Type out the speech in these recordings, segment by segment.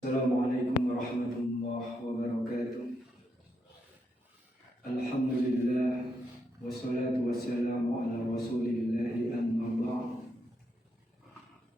Assalamualaikum warahmatullahi wabarakatuh. Alhamdulillah wassalatu wassalamu ala rasulillahi amma ba'd.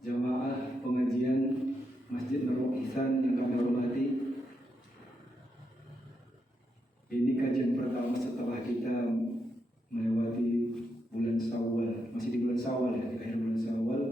Jamaah pengajian Masjid Nurul Ihsan yang kami hormati, ini kajian pertama setelah kita melewati bulan Syawal. Masih di bulan Syawal ya, di akhir bulan Syawal,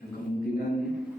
dan kemungkinan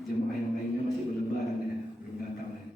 jemaah yang lainnya masih berlebaran ya, belum datang ya.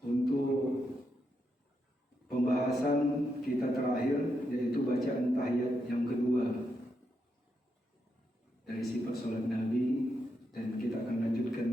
Untuk pembahasan kita terakhir, yaitu bacaan tahiyat yang kedua dari sifat sholat Nabi, dan kita akan lanjutkan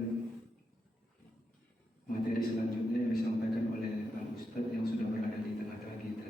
materi selanjutnya yang disampaikan oleh Al Ustadz yang sudah berada di tengah-tengah kita.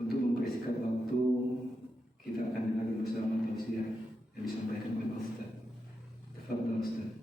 Untuk mempersingkat waktu, kita akan dengar bersama tausiah yang disampaikan oleh Ustadz. Tafadhal Ustadz.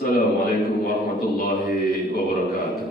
Assalamualaikum warahmatullahi wabarakatuh.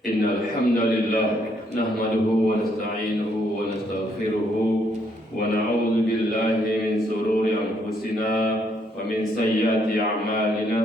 Innal hamdalillah nahmaduhu wa nasta'inuhu wa nastaghfiruhu wa na'udzu billahi min shururi anfusina wa min sayyiati a'malina.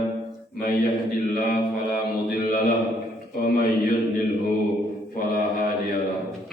May yahdihillahu fala mudilla lahu wa may yudlilhu fala hadiya lahu.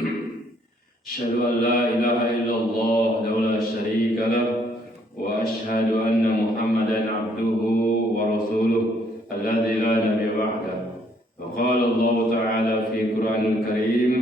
Asyhadu an la ilaha illallah wa la syarika lahu wa asyhadu anna Muhammadan abduhu wa rasuluh alladzi la nabiyya ba'dahu. Wa qala Allah ta'ala fi Qur'anil Karim,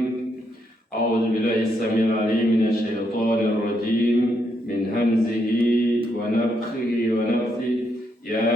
a'udzu billahi as-sami'il 'alim minasy syaithanir rajim min hamzihi wa nafthihi wa nafthihi. Ya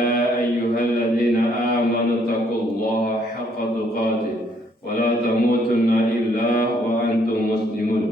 ayyuhalladzina amanu taqullaha haqqa tuqatih wa la tamutunna illa wa antum muslimun.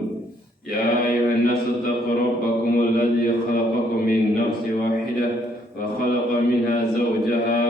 Ya ayuhan nasu taqu rabbakumul ladzi khalaqakum min nafsin wahidah wa khalaqa minha zawjaha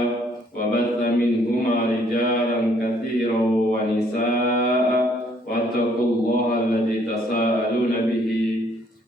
wa batha minhuma rijalan katsiran wa nisaa'a wattaqullaha alladzi tasaaluna bihi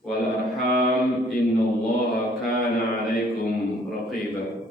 wal arham innallaha kana 'alaikum raqiba.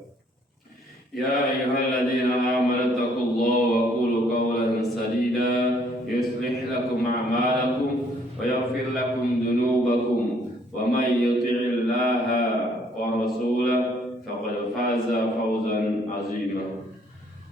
Ya ayyuhalladzina amanu taqullaha wa qulu qawlan sadida yuslih lakum a'malakum wa yaghfir lakum dhunubakum wa may yuti'illaha wa rasulahu faqad faza fawzan 'azima.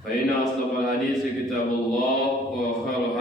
Fa inna asdaqal hadits kitabullah wa khairul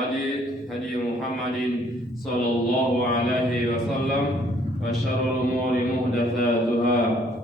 hadi Muhammadin sallallahu alaihi wasallam wa syarrul umuri muhdatsatuha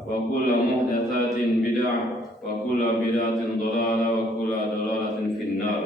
wa kullu muhdatsatin bid'ah wa kullu bid'atin dhalalah wa kullu dhalalatin finnar.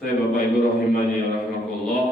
Bapak Ibu rahimani rahimakumullah.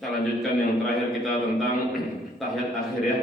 Kita lanjutkan yang terakhir kita tentang tahiyat akhir ya.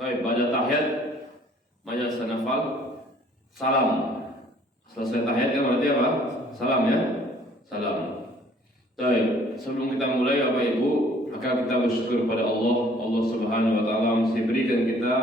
Pada tahiyat maja sanafal salam. Selesai tahiyat kan berarti apa? Salam ya. Salam. Sebelum kita mulai Bapak Ibu, maka kita bersyukur pada Allah. Allah Subhanahu wa taala masih berikan kita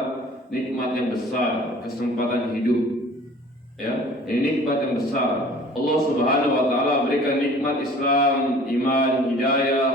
nikmat yang besar, kesempatan hidup. Ya, ini nikmat yang besar. Allah Subhanahu wa taala berikan nikmat Islam, iman, hidayah,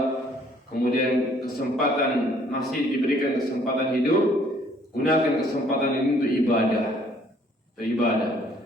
kemudian kesempatan, masih diberikan kesempatan hidup. Gunakan kesempatan ini untuk ibadah. itu ibadah.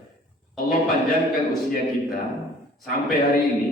Allah panjangkan usia kita sampai hari ini,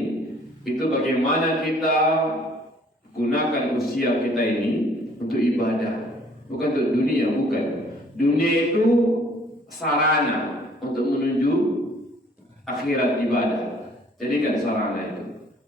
itu bagaimana kita gunakan usia kita ini untuk ibadah, bukan untuk dunia, bukan. Dunia itu sarana untuk menuju akhirat ibadah. Jadikan sarana itu,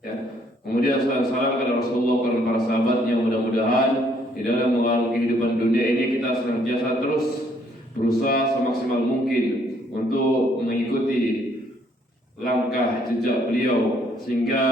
ya. Kemudian salam kepada Rasulullah dan para sahabatnya, mudah-mudahan di dalam mengarungi kehidupan dunia ini kita senantiasa terus berusaha semaksimal mungkin untuk mengikuti langkah jejak beliau, sehingga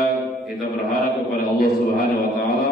kita berharap kepada Allah Subhanahu wa taala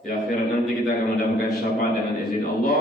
di akhirat nanti kita akan mendapatkan syafaat dengan izin Allah,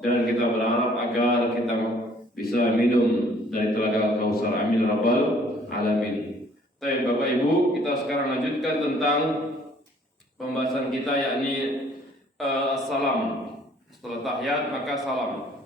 dan kita berharap agar kita bisa minum dari telaga Kautsar, amin rabbal alamin. Baik Bapak Ibu, kita sekarang lanjutkan tentang pembahasan kita, yakni salam. Setelah tahiyat maka salam.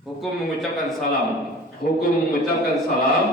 Hukum mengucapkan salam. Hukum mengucapkan salam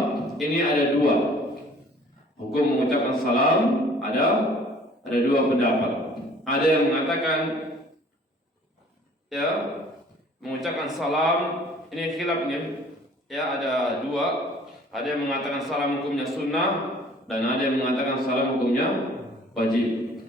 ini ada dua. Hukum mengucapkan salam ada dua pendapat. Ada yang mengatakan ya, mengucapkan salam ini khilafnya. Ya, ada dua. Ada yang mengatakan salam hukumnya sunnah, dan ada yang mengatakan salam hukumnya wajib.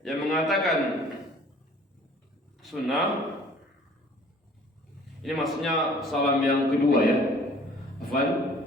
Yang mengatakan sunnah ini maksudnya salam yang kedua, ya. Afwan.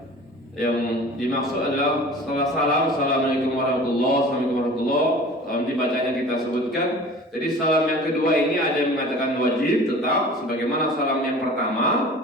Yang dimaksud adalah setelah salam, assalamualaikum warahmatullahi wabarakatuh, nanti bacanya kita sebutkan. Jadi salam yang kedua ini ada yang mengatakan wajib tetap sebagaimana salam yang pertama.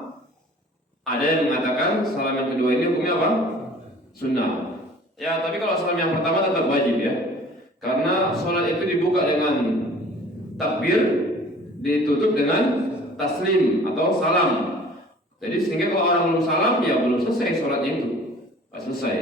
Ada yang mengatakan salam yang kedua ini hukumnya apa? Sunnah. Ya, tapi kalau salam yang pertama tetap wajib, ya. Karena sholat itu dibuka dengan takbir, ditutup dengan taslim atau salam. Jadi sehingga kalau orang belum salam, ya belum selesai sholatnya itu. Tidak selesai.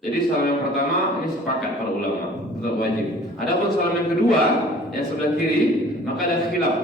Jadi salam yang pertama ini sepakat para ulama tetap wajib. Adapun salam yang kedua yang sebelah kiri, maka ada khilaf.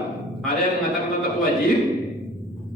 Ada yang mengatakan tetap wajib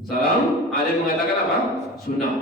salam, ada yang mengatakan apa? Sunnah.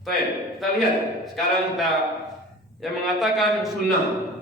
Baik, kita lihat. Sekarang kita yang mengatakan sunnah.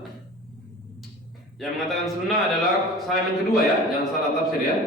Yang mengatakan sunnah adalah salam yang kedua, ya. Jangan salah tafsir, ya.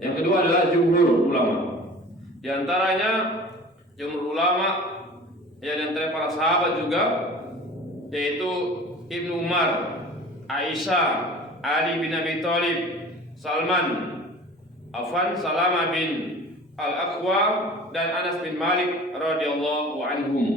Yang kedua adalah jumhur ulama. Di antaranya jumhur ulama, ya, di antara para sahabat juga, yaitu Ibnu Umar, Aisyah, Ali bin Abi Thalib, Salama bin Al-Aqwa, dan Anas bin Malik radhiyallahu anhum.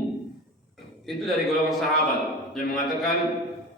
Itu dari golongan sahabat yang mengatakan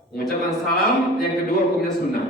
mengucapkan salam yang kedua hukumnya sunnah.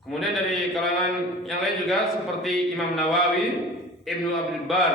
Kemudian dari kalangan yang lain juga seperti Imam Nawawi, Ibnu Abdul Bar,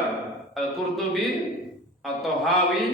Al-Qurtubi, At-Tahawi,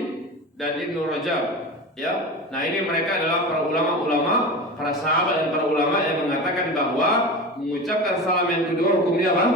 dan Ibnu Rajab, ya. Nah, ini mereka adalah para ulama-ulama, para sahabat dan para ulama yang mengatakan bahwa mengucapkan salam yang kedua hukumnya apa?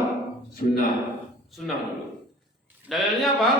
Sunnah dulu. Dalilnya apa?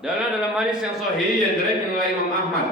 Dalilnya dalam hadis yang sahih yang diriwayatkan oleh Imam Ahmad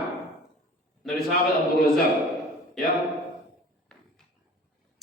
dari sahabat Abdul Razak, ya.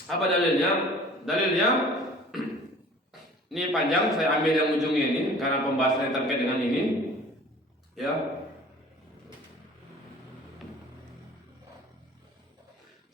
Apa dalilnya? Dalilnya ini panjang, saya ambil yang ujungnya ini karena pembahasannya terkait dengan ini, ya.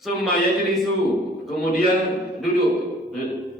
Summa yajlisu, kemudian duduk,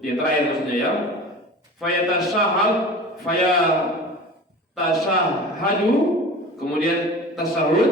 yang terakhir maksudnya, ya. Fayatashahadu, kemudian tasahud,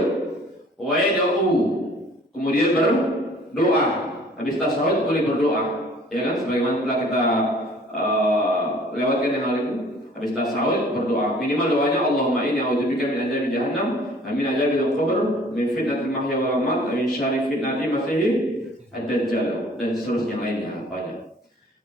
wa yad'u, kemudian berdoa. Habis tasahud boleh berdoa, ya kan? Sebagaimana telah kita lewatkan yang hal itu. Habis tasahud berdoa. Minimal doanya Allahumma inni a'udzubika min adzabi jahannam, min adzabil qabr, min fitnatil mahya wal mamat, min syarri fitnati masiihid ad-dajjal, dan seterusnya lainnya banyak.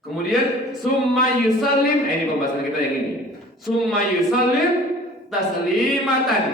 Kemudian summa yusallim, ini pembahasan kita yang ini. Summa yusallim taslimatan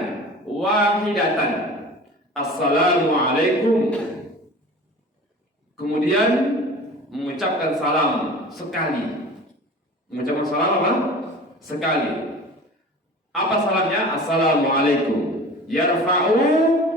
wahidatan. Assalamualaikum. Kemudian mengucapkan salam sekali. Mengucapkan salam apa? Sekali. Apa salamnya? Assalamualaikum. Yarfa'u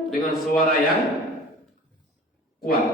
dengan suara yang kuat.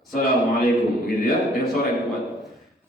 Assalamualaikum, gitu, ya, dengan suara yang kuat.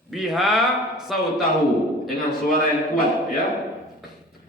Biha sautahu, dengan suara yang kuat, ya.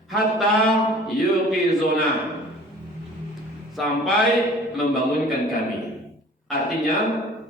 Hatta yuqizuna, sampai membangunkan kami. Artinya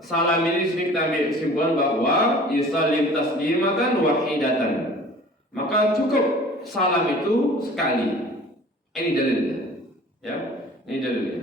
salam ini sini kita ambil kesimpulan bahwa yusallim taslimatan wahidatan. Maka cukup salam itu sekali. Ini dalilnya. Ya, ini dalilnya.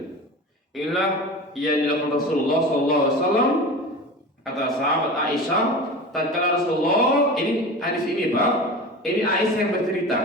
Inilah yang dilakukan Rasulullah SAW. Kata sahabat Aisyah, tatkala Rasulullah, ini hadis ini Pak, ini Aisyah yang bercerita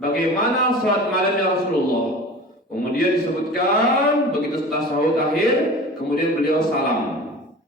bagaimana sholat malamnya Rasulullah. Kemudian disebutkan begitu setelah sahur akhir, kemudian beliau salam.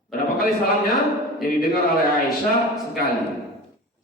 Berapa kali salamnya? Yang didengar oleh Aisyah sekali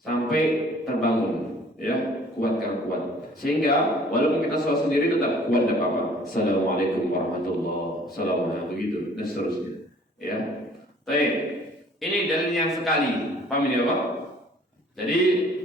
sampai terbangun, ya, kuatkan kuat. Sehingga walaupun kita sholat sendiri tetap kuat, tidak apa-apa. Assalamualaikum warahmatullahi wabarakatuh, begitu dan seterusnya. Ya, baik. Ini dalil yang sekali, paham ini Pak? Jadi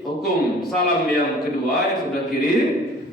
hukum salam yang kedua yang sebelah kiri,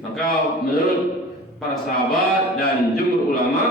maka menurut para sahabat dan jumhur ulama,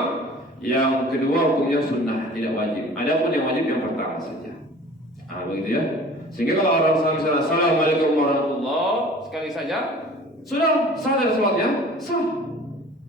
yang kedua hukumnya sunnah, tidak wajib. Adapun yang wajib yang pertama saja. Begitu ya. Sehingga kalau orang salam misalnya Assalamualaikum warahmatullahi sekali saja, sudah sah dari sholatnya, sah.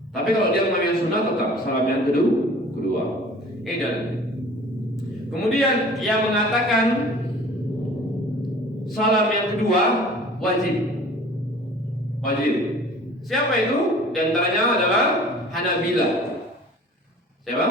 Tapi kalau dia mengambil sunnah tetap salam yang kedua. Ini dalil. Kemudian yang mengatakan salam yang kedua wajib. Siapa itu? Di antaranya adalah Hanabilah. Siapa?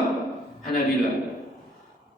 Hanabilah.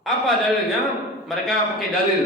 Apa dalilnya? Mereka pakai dalil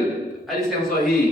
hadis yang sahih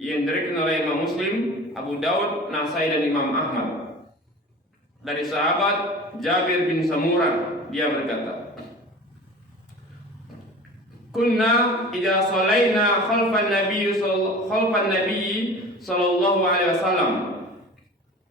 yang diriwayatkan oleh Imam Muslim, Abu Daud, Nasai dan Imam Ahmad dari sahabat Jabir bin Samurah. Dia berkata, kunna idza shalaina khalfan nabiy sallallahu alaihi wasallam.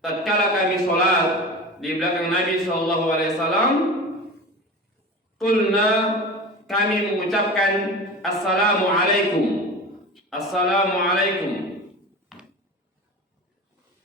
Tatkala kami salat di belakang Nabi sallallahu alaihi wasallam, qulna, kami mengucapkan assalamu alaikum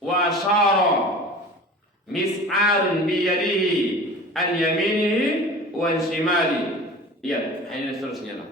wa asyara mis'arun bi yadihi an yaminihi wa an shimali. Lihat, ini seterusnya lah.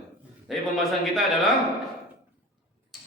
Jadi pembahasan kita adalah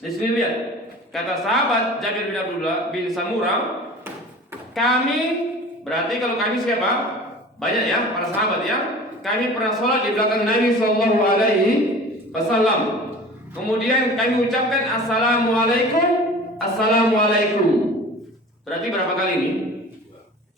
di sini, lihat kata sahabat Jabir bin Abdullah bin Samurah, kami, berarti kalau kami siapa? Banyak ya para sahabat ya. Kami pernah sholat di belakang Nabi Sallallahu Alaihi Wasallam. Kemudian kami ucapkan assalamualaikum. Berarti berapa kali ini?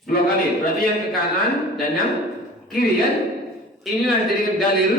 2 kali. Berarti yang ke kanan dan yang kiri kan? Inilah jadi dalil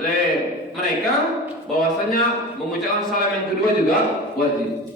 oleh mereka bahwasanya mengucapkan salam yang kedua juga wajib.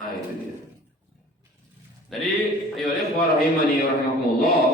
Itu dia. Jadi, ayolah warahimani warahmatullah.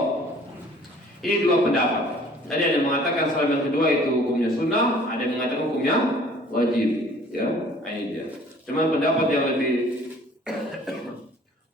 Ini 2 pendapat. Tadi ada yang mengatakan salam yang kedua itu hukumnya sunnah, ada yang mengatakan hukumnya wajib. Ya, ini dia. Cuma pendapat yang lebih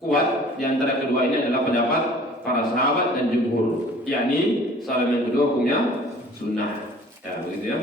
kuat di antara kedua ini adalah pendapat para sahabat dan jumhur, yakni salam yang kedua hukumnya sunnah. Ya, begitu ya.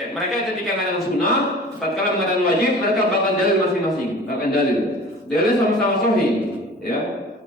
Mereka ketika mengatakan sunnah, tatkala mengatakan wajib, mereka bahkan dalil masing-masing, bahkan dalil sama-sama sahih, ya.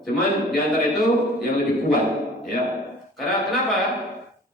Cuman di antara itu yang lebih kuat, ya. Karena kenapa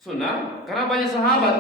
sunnah? Karena banyak sahabat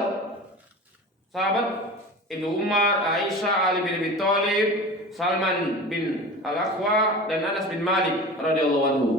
Ibnu Umar, Aisyah, Ali bin Abi Thalib, Salman bin Al-Aqwa dan Anas bin Malik radhiyallahu anhu.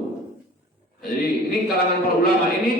Jadi ini kalangan para ulama ini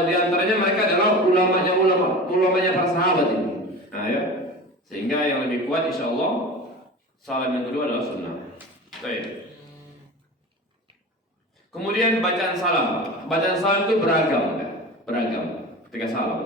di antaranya mereka adalah ulamanya para sahabat ini. Nah, ya. Sehingga yang lebih kuat insyaallah salam yang kedua adalah sunnah. Baik. Kemudian bacaan salam. Bacaan salam itu beragam ketika salam.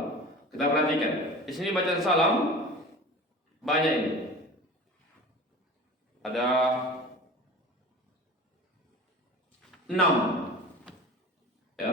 Kita perhatikan. Di sini bacaan salam banyak ini. Ada 6. Ya,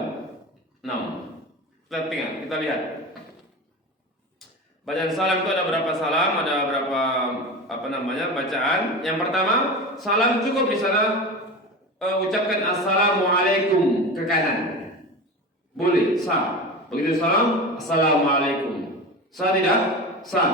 6. Kita lihat. Bacaan salam itu ada berapa salam, ada berapa bacaan. Yang pertama, salam cukup misalnya ucapkan assalamualaikum ke kanan. Boleh, sah. Begitu salam, assalamualaikum. Sah tidak? Sah.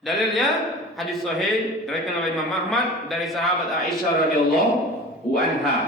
Dalilnya hadis sahih diriwayatkan oleh Imam Ahmad dari sahabat Aisyah radhiyallahu anha.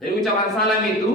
Jadi ucapan salam itu,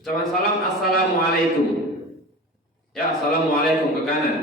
ucapan salam assalamualaikum. Ya, assalamualaikum ke kanan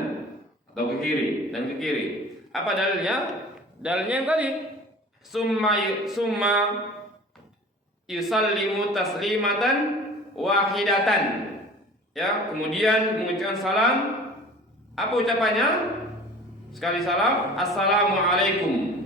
atau ke kiri dan ke kiri. Apa dalilnya? Dalilnya yang tadi. Summa yusallimu taslimatan wahidatan. Ya, kemudian mengucapkan salam. Apa ucapannya? Sekali salam, assalamualaikum.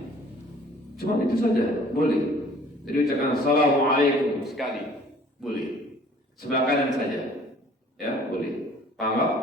Cuma itu saja, boleh. Jadi ucapkan Assalamualaikum sekali, boleh. Sebelah kanan saja, ya boleh. Paham nggak?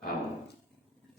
Paham.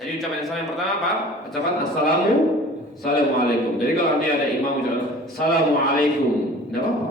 Jadi ucapan yang pertama apa? Ucapan Assalamualaikum. Jadi kalau nanti ada imam ucapkan Assalamualaikum, tidak apa-apa.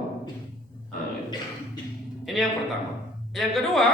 Ini yang pertama. Yang kedua,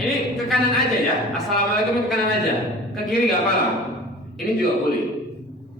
ini ke kanan aja ya. Assalamualaikum ke kanan aja. Ke kiri nggak apa-apa. Ini juga boleh.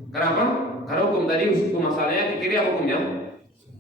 Kenapa? Karena hukum tadi hukum masalahnya ke kiri apa hukumnya?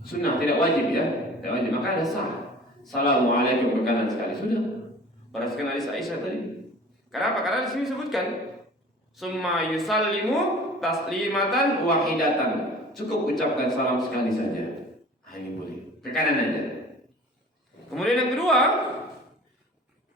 Sunnah, tidak wajib ya. Tidak wajib. Maka ada sah. Assalamualaikum ke kanan sekali sudah. Berdasarkan hadis Aisyah tadi. Kenapa? Karena di sini disebutkan summa yusallimu taslimatan wahidatan. Cukup ucapkan salam sekali saja. Nah, ini boleh. Ke kanan aja. Kemudian yang kedua,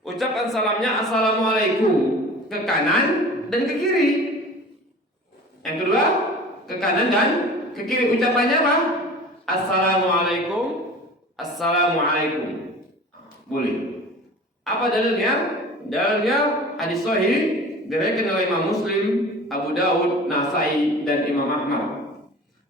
ucapkan salamnya Assalamualaikum ke kanan dan ke kiri. Yang kedua, ke kanan dan ke kiri. Ucapannya apa? Assalamualaikum, Assalamualaikum. Boleh. Apa dalilnya? Dalilnya hadis sahih diriwayatkan oleh Imam Muslim, Abu Daud, Nasai dan Imam Ahmad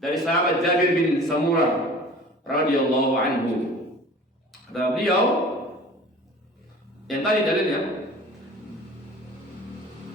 dari sahabat Jabir bin Samurah radhiyallahu anhu. Kata beliau, yang tadi dalilnya,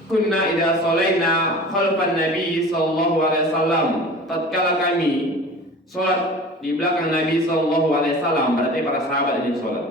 kunna idza shalaina khalfan nabi sallallahu alaihi wasallam, tatkala kami salat di belakang Nabi sallallahu alaihi wasallam, berarti para sahabat yang salat.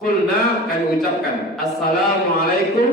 Qulna, kami ucapkan Assalamualaikum,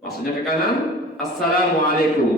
maksudnya ke kanan, Assalamualaikum,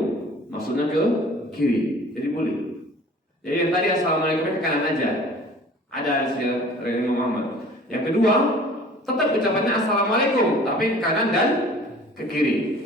maksudnya ke kiri. Jadi boleh. Jadi yang tadi Assalamualaikum ke kanan aja. Ada hasilnya dari Imam Ahmad. Yang kedua, tetap ucapannya Assalamualaikum, tapi ke kanan dan ke kiri.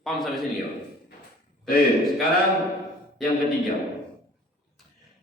Paham sampai sini ya? Sekarang yang ketiga.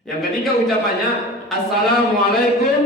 Yang ketiga ucapannya Assalamualaikum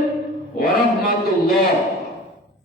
warahmatullahi,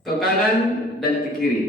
ke kanan dan ke kiri.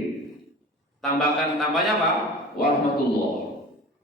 Tambahnya apa? Warahmatullah.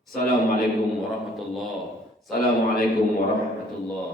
Assalamualaikum warahmatullah. Assalamualaikum warahmatullah.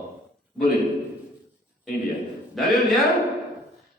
Boleh. Ini dia.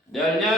Dalilnya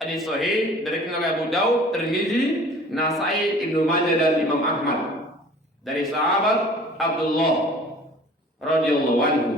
hadis sahih dari Abu Daud, Tirmizi, Nasai, Ibnu Majah dan Imam Ahmad dari sahabat Abdullah radhiyallahu anhu.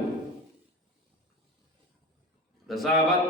Sahabat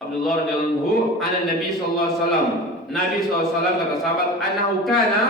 Abdullah radhiyallahu anhu, an Nabi sallallahu alaihi wasallam. Nabi sallallahu alaihi wasallam kata sahabat, annahu kana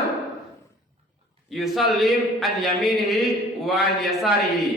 yusallim an yaminihi wa an yasarihi.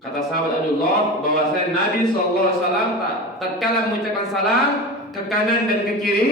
Kata sahabat Abdullah bahwasanya Nabi sallallahu alaihi wasallam tatkala mengucapkan salam ke kanan dan ke kiri,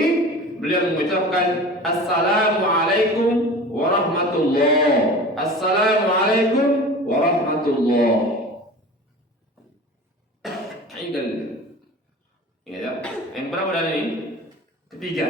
beliau mengucapkan Assalamualaikum warahmatullah. Assalamualaikum warahmatullah. Ini dalil. Ingat ya? Yang berapa dalil ini? Ketiga.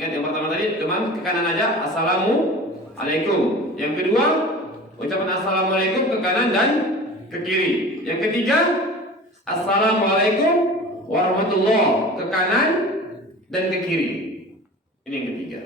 Ingat yang pertama tadi cuma ke kanan aja Assalamualaikum. Yang kedua ucapan Assalamualaikum ke kanan dan ke kiri. Yang ketiga Assalamualaikum warahmatullah, ke kanan dan ke kiri. Ini yang ketiga.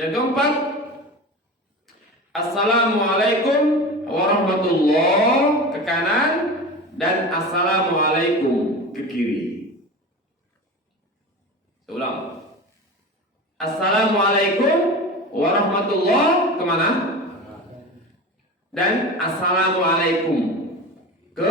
Yang keempat Assalamualaikum warahmatullah ke kanan dan Assalamualaikum ke kiri. Saya ulang. Assalamualaikum warahmatullah kemana? Dan Assalamualaikum ke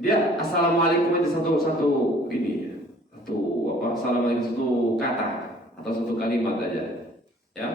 dia. Assalamualaikum itu satu ini, satu apa? Assalamualaikum satu kata atau satu kalimat aja, ya.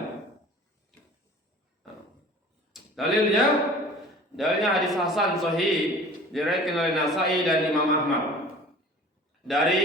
Dalilnya hadis Hasan Sahih diriwayatkan oleh Nasai dan Imam Ahmad dari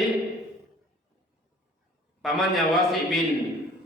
pamannya Wasi bin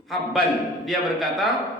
Habban. Dia berkata,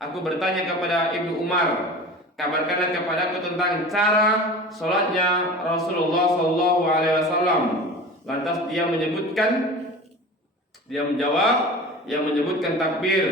aku bertanya kepada Ibnu Umar, kabarkanlah kepadaku tentang cara sholatnya Rasulullah Sallallahu Alaihi Wasallam. Lantas dia menjawab, yang menyebutkan takbir,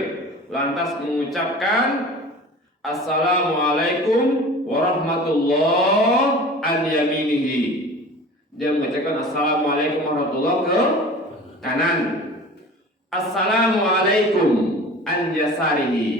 lantas mengucapkan Assalamualaikum warahmatullah an yaminihi. Dia mengucapkan Assalamualaikum warahmatullah ke kanan, Assalamualaikum an yasarihi,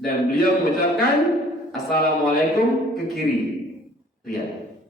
dan beliau mengucapkan Assalamualaikum ke kiri. Lihat.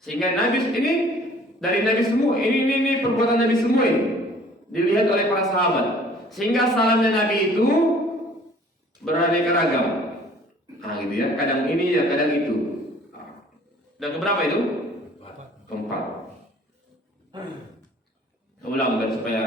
Sehingga Nabi ini dari Nabi semua, ini perbuatan Nabi semua ini dilihat oleh para sahabat. Sehingga salamnya Nabi itu beraneka ragam. Nah gitu ya, kadang ini ya kadang itu. Dan keberapa itu? Keempat. Ulang biar supaya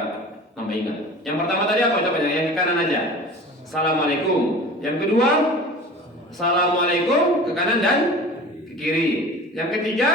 tambah ingat. Yang pertama tadi apa ucapannya? Yang ke kanan aja. Assalamualaikum. Yang kedua, Assalamualaikum ke kanan dan ke kiri. Yang ketiga,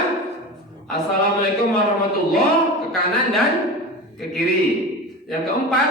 Assalamualaikum warahmatullahi ke kanan dan ke kiri. Yang keempat,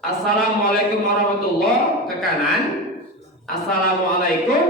Assalamualaikum warahmatullahi ke kanan, Assalamualaikum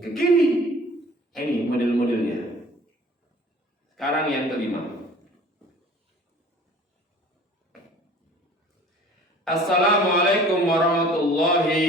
ke kiri. Ini model-modelnya. Sekarang yang kelima. Assalamualaikum warahmatullahi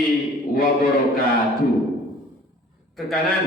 wabarakatuh. Ke kanan,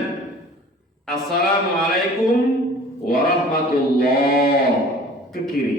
Assalamualaikum warahmatullahi. Ke kiri.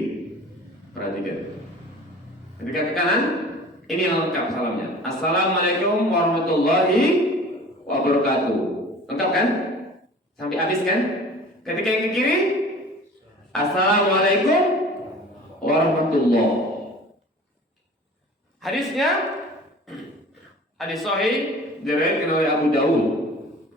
Perhatikan. Ketika ke kanan, ini yang lengkap salamnya. Assalamualaikum warahmatullahi wabarakatuh. Lengkap kan? Sampai habis kan? Ketika yang ke kiri, Assalamualaikum warahmatullahi. Hadisnya hadis sahih diriwayatkan oleh Abu Dawud.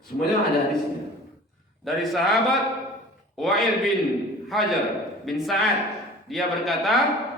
Semuanya ada hadisnya. Dari sahabat Wa'il bin Hajar bin Sa'ad, dia berkata,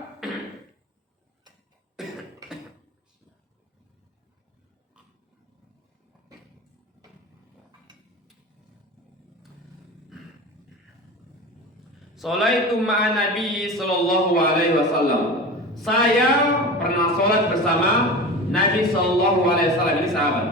Sholaitu ma'an Nabi sallallahu alaihi wasallam. Saya pernah sholat bersama Nabi sallallahu alaihi wasallam. Ini sahabat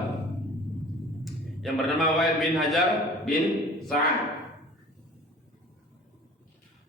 yang bernama Wa'il bin Hajar bin Sa'ad.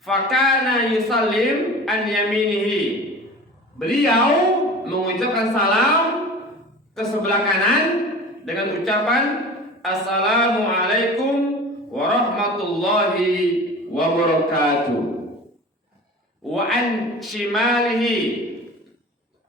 Fakana yusallim an yaminihi. Beliau mengucapkan salam ke sebelah kanan dengan ucapan Assalamualaikum warahmatullahi wabarakatuh. Wa an shimalihi,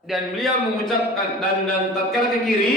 dan beliau mengucapkan dan tatkala ke kiri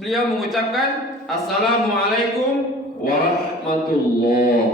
beliau mengucapkan Assalamualaikum warahmatullahi.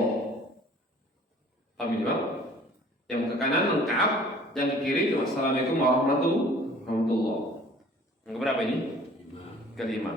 Paham ini Bang? Yang ke kanan lengkap, yang ke kiri cuma Assalamualaikum warahmatullahi. Yang keberapa ini? Kelima.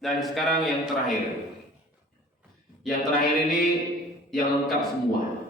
Dan sekarang yang terakhir. Yang terakhir ini yang lengkap semua.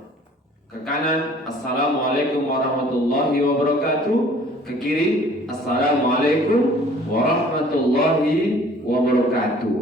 Ke kanan Assalamualaikum warahmatullahi wabarakatuh. Ke kiri Assalamualaikum warahmatullahi wabarakatuh.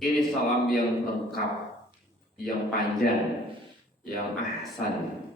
Ini salam yang lengkap, yang panjang, yang ahsan.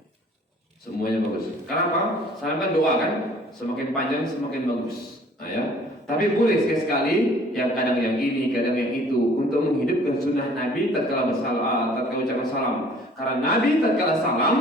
Semuanya bagus. Kenapa? Salam kan doa kan? Semakin panjang semakin bagus. Nah, ya. Tapi boleh sekali-sekali yang kadang yang ini, kadang yang itu, untuk menghidupkan sunnah Nabi tatkala tatkala ucapan salam. Karena Nabi tatkala salam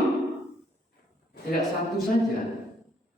tidak satu saja.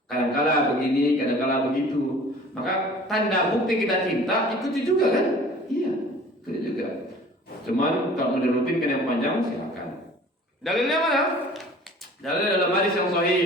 Kadang-kala begini, kadang-kala begitu. Maka tanda bukti kita cinta ikuti juga kan? Iya, ikuti juga. Cuman kalau udah rutin kan yang panjang silakan. Dalilnya mana? Dalil dalam hadis yang sahih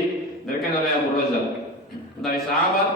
diriwayatkan oleh Abu Razak dari sahabat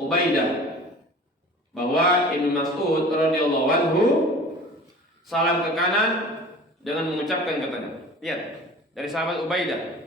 Ubaidah bahwa Ibnu Mas'ud radhiyallahu anhu salam ke kanan dengan mengucapkan katanya. Lihat dari sahabat Ubaidah.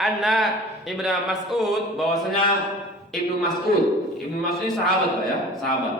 Anna Ibnu Mas'ud, bahwasanya Ibnu Mas'ud ini sahabat Pak ya, sahabat.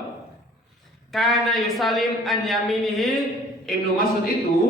Kana yusalim an yaminihi, Ibnu Mas'ud itu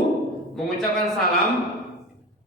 mengucapkan salam.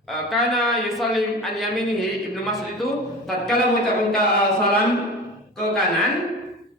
Kana yusalim an yaminihi, Ibnu Mas'ud itu tatkala mengucapkan salam ke kanan,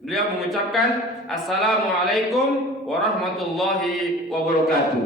beliau mengucapkan Assalamualaikum warahmatullahi wabarakatuh.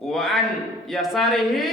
Wa an yasarihi,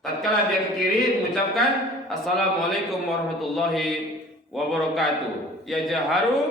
tatkala dia ke kiri mengucapkan Assalamualaikum warahmatullahi wabarakatuh. Ya jaharu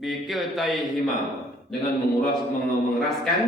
bikiltaihima, dengan mengeraskan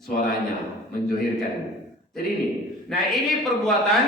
suaranya, menjohirkan. Jadi ini. Nah, ini perbuatan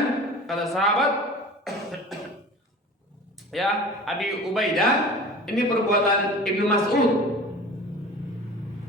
kata sahabat ya Abi Ubaidah, ini perbuatan Ibnu Mas'ud.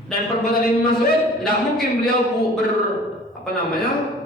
Dan perbuatan Ibnu Mas'ud tidak mungkin beliau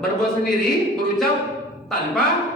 berbuat sendiri, berucap tanpa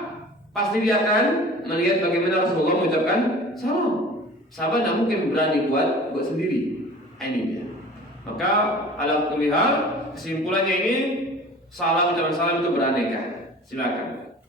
pasti dia akan melihat bagaimana Rasulullah mengucapkan salam. Sahabat tidak mungkin berani buat sendiri. Ini dia. Maka ala kulli hal, kesimpulannya ini ucapan salam itu beraneka. Silakan.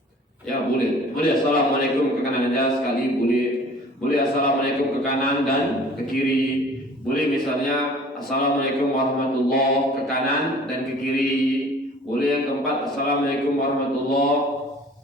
Ya boleh. Assalamualaikum ke kanan aja sekali boleh. boleh assalamualaikum ke kanan dan ke kiri. Boleh misalnya assalamualaikum warahmatullah ke kanan dan ke kiri. Boleh yang keempat assalamualaikum warahmatullah,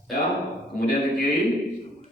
ya, kemudian ke kiri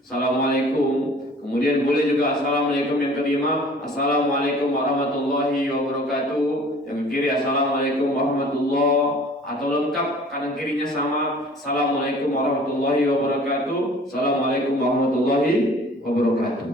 assalamualaikum. Kemudian boleh juga assalamualaikum yang kelima assalamualaikum warahmatullahi wabarakatuh. Yang ke kiri assalamualaikum warahmatullah, atau lengkap kanan kirinya sama assalamualaikum warahmatullahi wabarakatuh, assalamualaikum warahmatullahi wabarakatuh.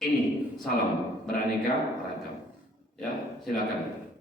Ini salam beraneka ragam. Ya, silakan.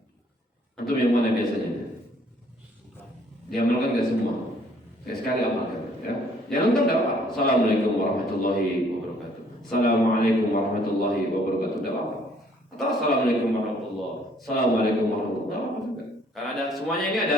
Antum yang mana biasanya? Diamalkan nggak semua? Sekali amalkan. Ya, yang lengkap dapat. Assalamualaikum warahmatullahi wabarakatuh. Assalamualaikum warahmatullahi wabarakatuh. Dapat. Atau assalamualaikum warahmatullah. Assalamualaikum warahmatullah. Dapat. Karena ada semuanya ini ada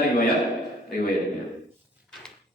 riwayatnya.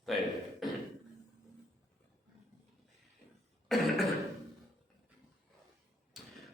Baik.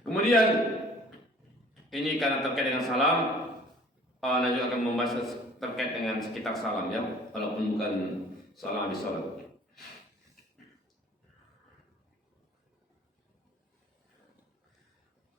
Kemudian ini karena terkait dengan salam, Anda juga akan membahas terkait dengan sekitar salam, ya, walaupun bukan salam habis salat.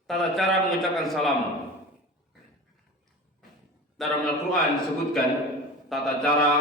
Tata cara mengucapkan salam. Dalam Al-Quran disebutkan tata cara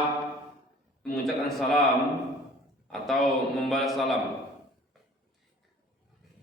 mengucapkan salam atau membalas salam.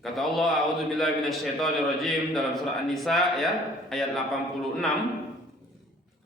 Kata Allah, a'udzubillahi minasyaitonirrajim dalam surah An-Nisa, ya, ayat 86.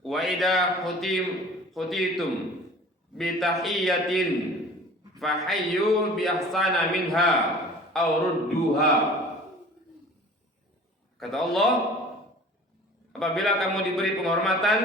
Wa idza khutitum bi tahiyyatin fahayyu bi ahsana minha aw rudduha. Kata Allah, apabila kamu diberi penghormatan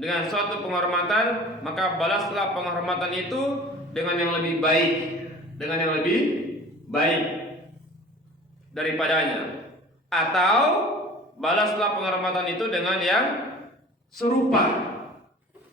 dengan suatu penghormatan, maka balaslah penghormatan itu dengan yang lebih baik, daripadanya, atau balaslah penghormatan itu dengan yang serupa.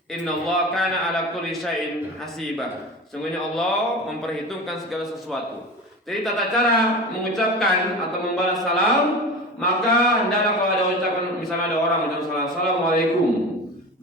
Innallaha kana ala kulli syai'in hasiba. Sungguhnya Allah memperhitungkan segala sesuatu. Jadi tata cara mengucapkan atau membalas salam, maka hendaklah kalau ada ucapan, misalnya ada orang mengucapkan salam, assalamualaikum,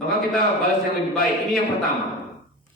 maka kita balas yang lebih baik. Ini yang pertama,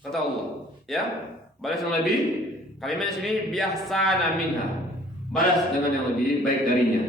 kata Allah, ya, balas yang lebih. Kalimat sini biahsana minha, balas dengan yang lebih baik darinya.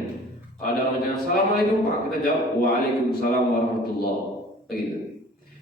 Kalau ada orang mengucapkan assalamualaikum, Pak, kita jawab waalaikumsalam warahmatullahi, begitu.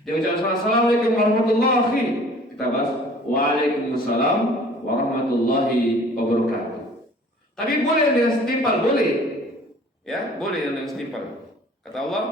Dia ucapkan assalamualaikum warahmatullahi, kita balas waalaikumsalam warahmatullahi wabarakatuh. Tapi boleh dengan setimpal, boleh. Ya, boleh dengan setimpal. Kata Allah,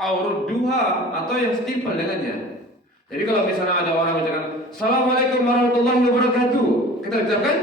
aurudduha, atau yang setimpal dengannya. Jadi kalau misalnya ada orang mengucapkan assalamualaikum warahmatullahi wabarakatuh, kita ucapkan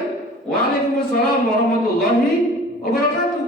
waalaikumsalam warahmatullahi wabarakatuh.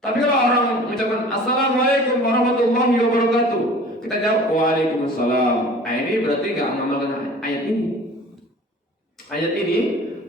Tapi kalau orang mengucapkan assalamualaikum warahmatullahi wabarakatuh, kita jawab waalaikumsalam. Nah, ini berarti nggak mengamalkan ayat ini. Ayat ini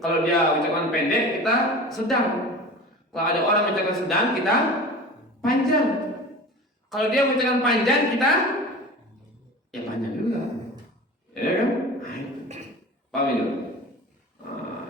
kalau dia ucapkan pendek, kita sedang. Kalau ada orang mengucapkan sedang, kita panjang. Kalau dia mengucapkan panjang, kita ya panjang juga. Ya kan? Paham itu?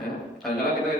Ya. Kadang-kadang kita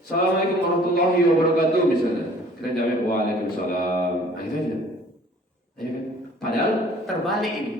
assalamualaikum warahmatullahi wabarakatuh misalnya, kita jawab waalaikumsalam. Nah, itu aja. Ya kan? Padahal terbalik ini.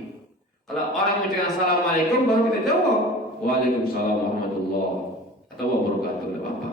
Kalau orang mengucapkan assalamualaikum, baru kita jawab waalaikumsalam warahmatullahi atau wabarakatuh. Tidak apa-apa.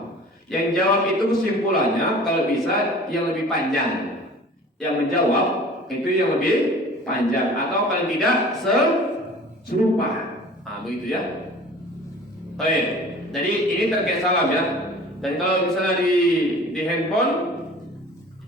Yang jawab itu kesimpulannya kalau bisa yang lebih panjang. Yang menjawab itu yang lebih panjang, atau paling tidak serupa. Nah, begitu ya. Oke. Jadi ini terkait salam, ya. Dan kalau misalnya di handphone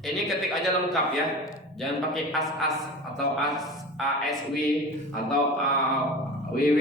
ini ketik aja lengkap, ya. Jangan pakai as atau asw atau ww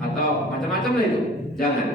atau macam-macam lah itu. Jangan.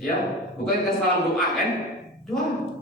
Ya, bukan kita salam doa kan? Doa.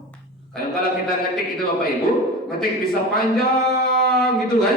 Kadang-kadang kita ngetik itu Bapak Ibu, ngetik bisa panjang gitu kan?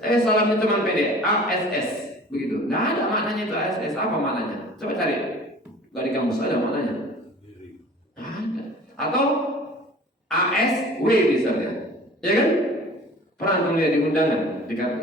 Salamnya cuma pendek, ASS begitu. Nggak ada maknanya itu ASS. Apa maknanya? Coba cari. Gak di kamus ada maknanya. Nggak ada. Atau ASW misalnya, ya kan? Pernah antum lihat di undangan,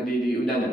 di undangan.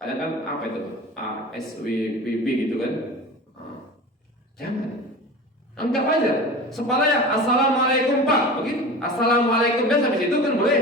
Kadang kan apa itu? ASWPB gitu kan? Jangan. Anggap aja. Sepalanya assalamualaikum Pak, begitu. Assalamualaikum, dan sampai situ kan boleh.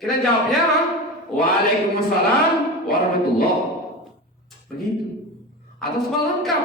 Kita jawabnya apa? Waalaikumsalam warahmatullahi, begitu. Atau sepala lengkap.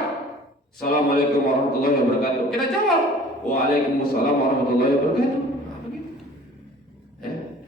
Assalamualaikum warahmatullahi wabarakatuh. Kita jawab waalaikumsalam warahmatullahi wabarakatuh.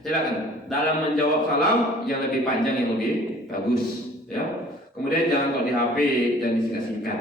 Silakan. Dalam menjawab salam yang lebih panjang yang lebih bagus, ya. Kemudian jangan kalau di HP jangan disingkat-singkat,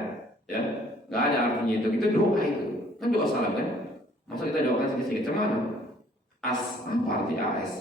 ya. Nggak ada artinya itu. Itu doa itu. Kan doa salam kan? Masa kita doakan singkat-singkat mana? Apa arti AS?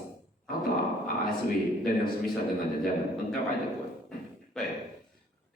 Atau ASW dan yang semisal dengan jajan lengkap aja buat. Baik.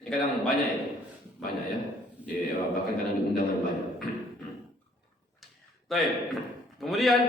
Ini kadang banyak ya. Banyak ya. Bahkan kadang diundang banyak. Baik. Kemudian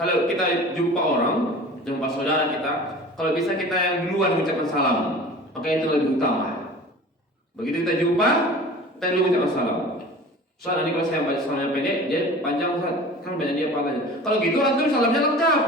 kalau kita jumpa orang, jumpa saudara kita, kalau bisa kita yang duluan mengucapkan salam, maka itu lebih utama. Begitu kita jumpa, kita dulu mengucapkan salam. Ustaz, nanti kalau saya baca salamnya pendek, dia panjang Ustaz, kan banyak dia palanya. Kalau gitu antum salamnya lengkap.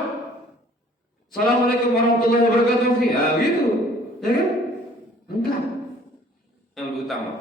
Assalamualaikum warahmatullahi wabarakatuh. Gitu, ya kan? Lengkap. Yang lebih utama.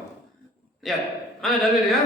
Lihat, mana dalilnya?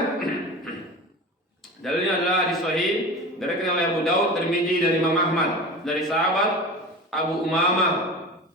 Dalilnya adalah di Sahih diriwayatkan oleh Abu Daud, Tirmidzi dan Imam Ahmad dari sahabat Abu Umamah.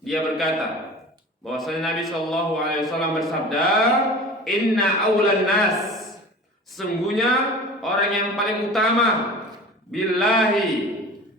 Dia berkata bahwasanya Nabi Shallallahu Alaihi Wasallam bersabda, Inna awlan nas, sungguhnya orang yang paling utama billahi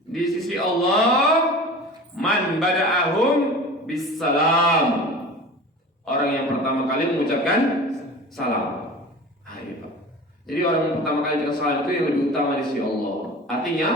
di sisi Allah, man bada'ahum bisalam, orang yang pertama kali mengucapkan salam. Ayo. Jadi orang yang pertama kali mengucapkan salam itu yang lebih utama di sisi Allah. Artinya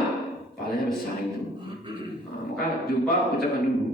pahalanya besar itu. Maka jumpa ucapkan dulu.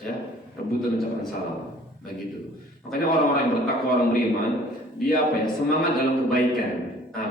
Ya, rebutan ucapkan salam. Begitu. Makanya orang-orang yang bertakwa, orang beriman, dia apa ya? Semangat dalam kebaikan.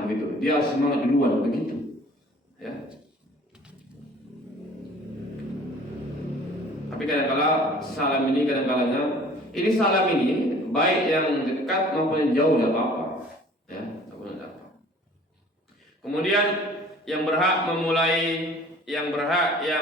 Begitu. Dia harus semangat duluan begitu. Ya. Tapi kadang-kala salam ini ini salam ini baik yang dekat maupun yang jauh tidak apa-apa. Ya, tidak apa-apa. Kemudian yang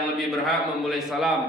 lebih berhak memulai salam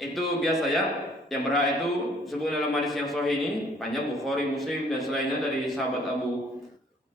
itu biasa ya. Yang berhak itu sebagaimana dalam hadis yang sahih ini, panjang Bukhari, Muslim dan selainnya dari sahabat Abu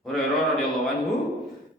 Hurairah radhiyallahu anhu,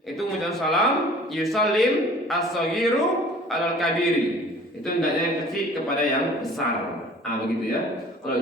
itu mengucapkan salam yusallim as-saghiru alal kabiri. Itu hendaknya yang kecil kepada yang besar. Begitu ya. Kalau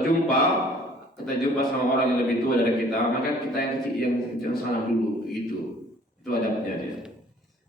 kita jumpa sama orang yang lebih tua dari kita, maka kita yang kecil yang salam dulu gitu. Itu adabnya dia.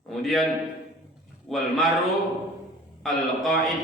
Kemudian wal maru al qa'id,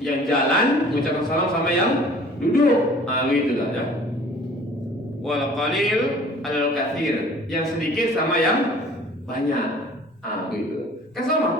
yang jalan mengucapkan salam sama yang duduk. Gitu lah ya. Wal qalil al katsir, yang sedikit sama yang banyak. Gitu. Kan sama.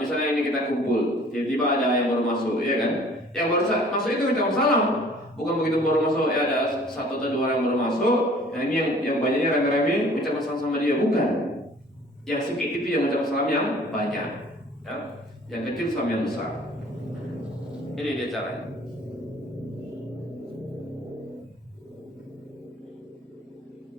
Misalnya ini kita kumpul, tiba-tiba ada yang baru masuk, ya kan? Yang baru masuk itu ucapkan salam. Bukan begitu baru masuk, ya ada satu atau dua orang yang baru masuk. Nah ini yang banyaknya rame-rame ucapkan salam sama dia, bukan? Yang sedikit itu yang ucapkan salam yang banyak, ya? Yang kecil sama yang besar. Ini dia caranya.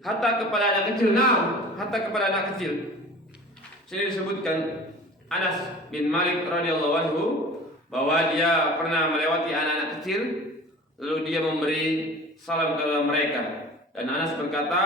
Hatta kepada anak kecil, hatta kepada anak kecil. Sini disebutkan Anas bin Malik radhiyallahu anhu bahwa dia pernah melewati anak-anak kecil, lalu dia memberi salam ke mereka. Dan Anas berkata,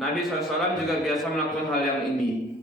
Nabi SAW juga biasa melakukan hal yang ini.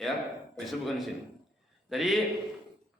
Ya, disebutkan di sini. Jadi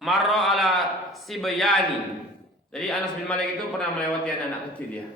marra ala sibyani. Jadi Anas bin Malik itu pernah melewati anak-anak kecil ya.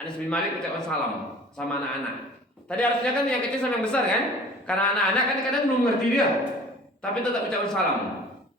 Anas bin Malik ucapkan salam sama anak-anak. Tadi harusnya kan yang kecil sama yang besar kan? Karena anak-anak kan kadang belum ngerti dia, tapi tetap ucapkan salam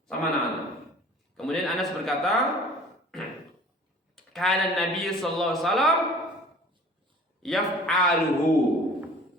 sama anak-anak. Kemudian Anas berkata, kana Nabi sallallahu alaihi wasallam yaf'aluhu.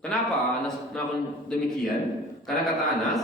Kenapa Anas melakukan demikian? Karena kata Anas,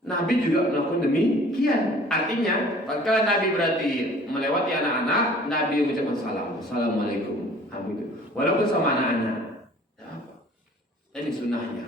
Nabi juga melakukan demikian. Artinya, kalau Nabi berarti melewati anak-anak, Nabi mengucapkan salam, assalamualaikum. Walaupun sama anak-anak. Ini sunnahnya.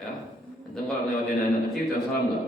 Ya. Antum kalau melewati anak kecil ucapkan salam enggak?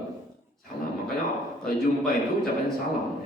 Salam. Makanya kalau jumpa itu ucapannya salam.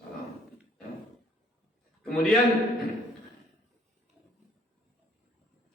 Salam. Ya. Kemudian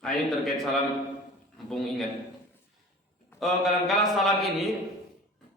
ini terkait salam, mumpung ingat. Kadang-kala salam ini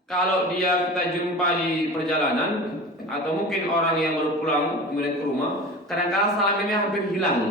kalau kita jumpa di perjalanan atau mungkin orang yang baru pulang kemudian ke rumah, kadang-kala salam ini hampir hilang.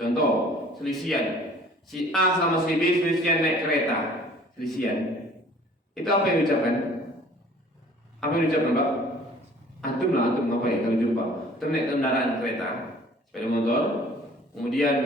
Contoh, selisihan. Si A sama si B selisihan naik kereta, selisihan. Itu apa yang diucapkan? Apa yang diucapkan, Pak? Antum ngapain kalau jumpa? Antum naik kendaraan kereta, sepeda motor, kemudian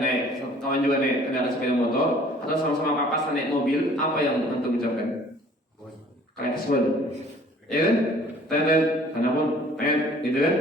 kawan juga naik kendaraan sepeda motor, atau sama-sama papasan naik mobil, apa yang antum ucapkan? Klakson, ya kan? Tetet, karena pun tetet, gitu kan?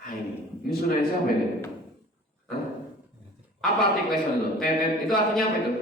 Hai, ini sunahnya siapa ini? Hah? Apa arti klakson itu? Tetet, itu artinya apa itu?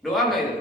Doa nggak itu?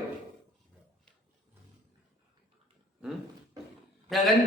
Ya kan?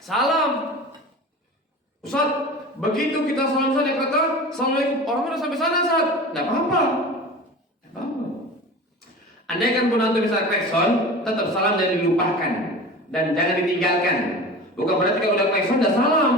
Salam. Ustaz, begitu kita salam saja kata Assalamualaikum, orang udah sampai sana Ustaz. Nggak apa-apa. Nggak apa-apa. Andai kan pun antum bisa klakson, tetap salam jangan dilupakan dan jangan ditinggalkan. Bukan berarti kalau udah klakson udah salam.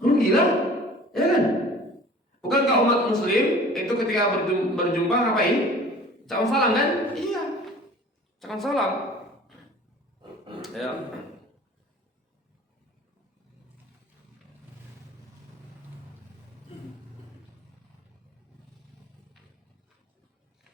Rugi lah. Ya kan? Bukankah umat muslim itu ketika berjumpa ngapain? Ucapan salam kan? Iya. Ucapan salam. Ya.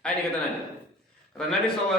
Ini kata Nabi. Kata Nabi SAW,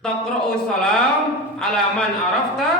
taqra'u salam ala man arafta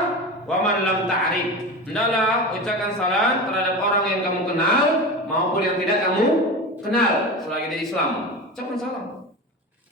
wa man lam ta'rif. Hendaklah ucapkan salam terhadap orang yang kamu kenal maupun yang tidak kamu kenal selagi di Islam. Ucapkan salam.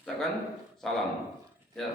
Ucapkan salam. Ya.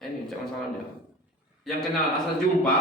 Ini ucapkan salam ya. Yang kenal asal jumpa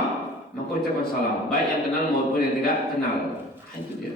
maka ucapkan salam. Baik yang kenal maupun yang tidak kenal. Nah, itu dia.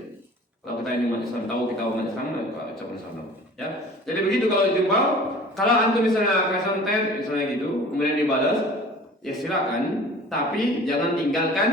Kalau kita ini umat Islam tahu kita umat Islam maka ucapkan salam. Ya. Jadi begitu kalau jumpa. Kalau antum misalnya presented misalnya gitu, kemudian dibalas, ya silakan. Tapi jangan tinggalkan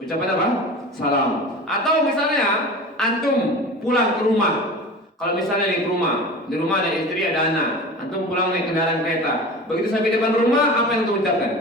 ucapan apa? Salam. Atau misalnya antum pulang ke rumah. Kalau misalnya di rumah ada istri, ada anak, antum pulang naik kendaraan kereta. Begitu sampai depan rumah, apa yang antum ucapkan?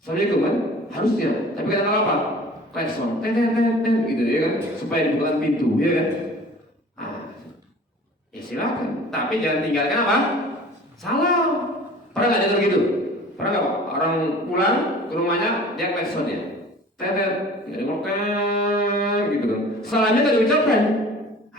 Assalamualaikum kan? Harusnya. Tapi kadang apa? Klakson, ten gitu ya kan? Supaya dibukakan pintu, ya kan? Ya silakan. Tapi jangan tinggalkan apa? Salam. Pernah nggak dengar gitu? Pernah nggak Pak? Orang pulang ke rumahnya dia klakson ya, tetet, nggak ngomong gitu kan? Salamnya nggak diucapkan.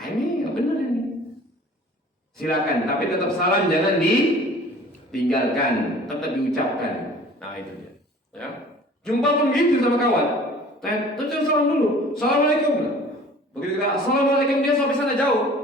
Ini nggak benar ini. Silakan, tapi tetap salam jangan ditinggalkan, tetap diucapkan. Nah itu dia. Ya. Jumpa pun gitu sama kawan. Tetet salam dulu. Assalamualaikum. Begitu kita assalamualaikum dia sampai sana jauh.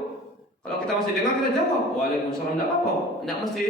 Kalau kita masih dengar kita jawab waalaikumsalam, tidak apa-apa. Tidak mesti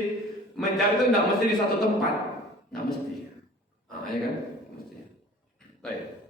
menjawab itu, tidak mesti di satu tempat. Tidak mesti. Ya kan? Mesti. Baik.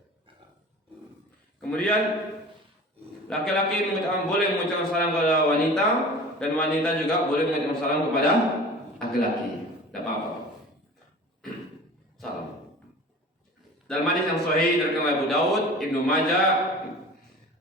Kemudian laki-laki boleh mengucapkan salam kepada wanita dan wanita juga boleh mengucapkan salam kepada laki-laki. Tidak apa-apa. Salam. Dalam hadis yang sahih dari Abu Daud, Ibnu Majah,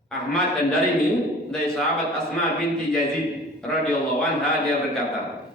Ahmad dan Darimi dari sahabat Asma binti Yazid radhiyallahu anha, dia berkata,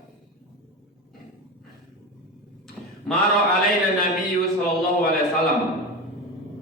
Mara alaina Nabiyyu sallallahu alaihi wasallam.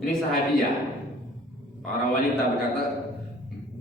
Ini sahabiah. Para wanita berkata,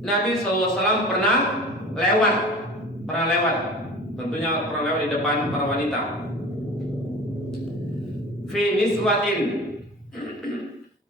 Nabi sallallahu alaihi wasallam pernah lewat. Tentunya pernah lewat di depan para wanita. Fi niswatin,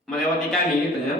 melewati kami gitu ya.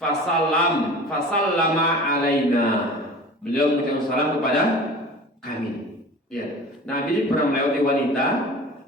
Fasallama alaina. Beliau mengucapkan salam kepada kami. Ya, Nabi pernah melewati wanita,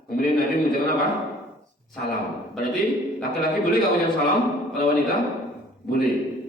kemudian Nabi mengucapkan apa? Salam. Berarti laki-laki boleh enggak mengucapkan salam pada wanita? Boleh.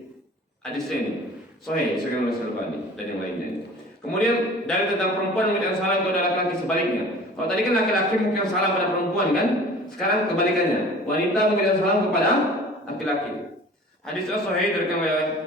Hadis ini sahih sekarang Rasulullah dan yang lainnya. Kemudian dari tentang perempuan mengucapkan salam kepada laki-laki sebaliknya. Kalau tadi kan laki-laki mengucapkan salam pada perempuan kan? Sekarang kebalikannya. Wanita mengucapkan salam kepada laki-laki. Hadisnya sahih dari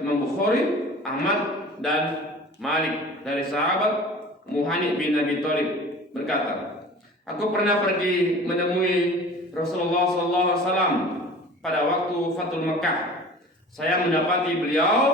Imam Bukhari, Ahmad dan Malik dari sahabat Muhani bin Abi Thalib berkata, aku pernah pergi menemui Rasulullah SAW pada waktu Fathul Mekah. Saya mendapati beliau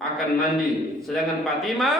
akan mandi, sedangkan Fatimah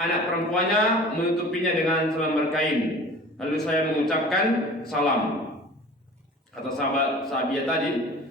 anak perempuannya menutupinya dengan selembar kain. Lalu saya mengucapkan salam. Kata sahabiah tadi,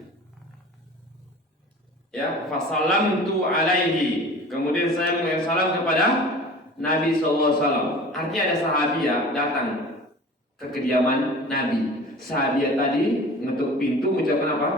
ya, fasalamtu alaihi. Kemudian saya mengucapkan salam kepada Nabi sallallahu alaihi wasallam. Artinya ada sahabiah datang ke kediaman Nabi. Sahabiah tadi ngetuk pintu mengucapkan apa?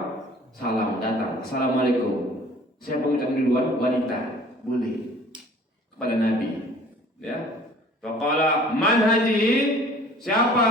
Salam, datang. Assalamualaikum. Siapa mengucapkan duluan? Wanita. boleh kepada Nabi. Ya. Faqala man hadhihi? Siapa?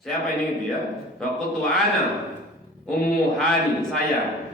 Siapa ini gitu ya? Faqultu ana Ummu Hani, saya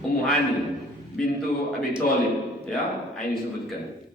Ummu Hani bintu Abi Thalib, ya, ini disebutkan.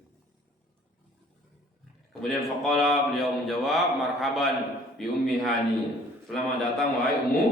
Kemudian faqala, beliau menjawab, marhaban bi Ummi Hani. Selamat datang wahai Ummu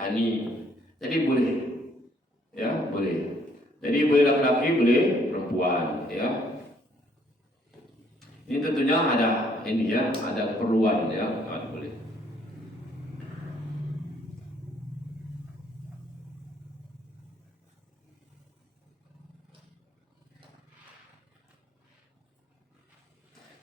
Hani. Jadi boleh. Ya, boleh. Jadi boleh laki-laki, boleh perempuan, ya. Ini tentunya ada ini ya, ada keperluan ya, boleh.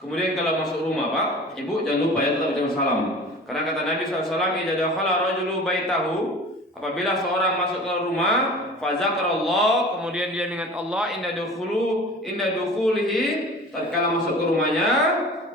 Kemudian kalau masuk rumah Pak, Ibu jangan lupa ya tetap ucapkan salam. Karena kata Nabi SAW, idza dakhala rajulu baitahu, apabila seorang masuk ke rumah, fazakarallah, kemudian dia mengingat Allah, inda dukhulihi, tatkala masuk ke rumahnya,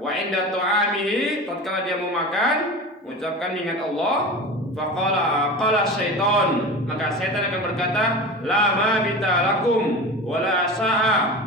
wa inda ta'amihi, tatkala dia mau makan, mengucapkan ingat Allah, qala syaitan, maka setan akan berkata, la mabita lakum wala sa'a.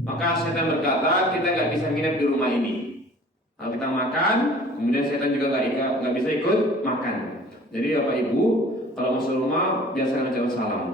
Maka setan berkata, kita nggak bisa nginep di rumah ini. Kalau kita makan, kemudian setan juga nggak bisa ikut makan. Jadi Bapak Ibu, kalau masuk rumah biasakan ucapkan salam.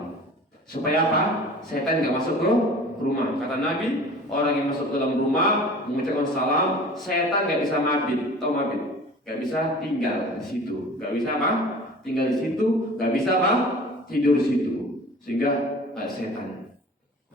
Supaya apa? Setan nggak masuk ke rumah. Kata Nabi, orang yang masuk ke dalam rumah mengucapkan salam, setan nggak bisa mabit. Tahu mabit? Nggak bisa tinggal di situ. Nggak bisa apa? Tinggal di situ. Nggak bisa apa? Tidur di situ. Sehingga setan.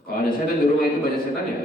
Kalau ada setan di rumah itu banyak setan ya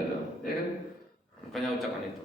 kan? Makanya ucapan itu.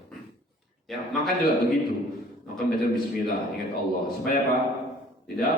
Ya, makan juga begitu. Makan baca bismillah, ingat Allah. Supaya apa? Tidak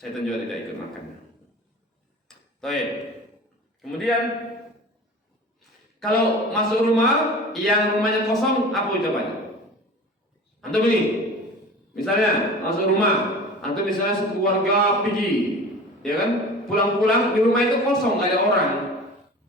setan juga tidak ikut makan. Baik. Kemudian kalau masuk rumah yang rumahnya kosong, apa ucapannya? Antum ini, misalnya masuk rumah, antum misalnya sekeluarga pergi, ya kan? Pulang-pulang di rumah itu kosong, nggak ada orang.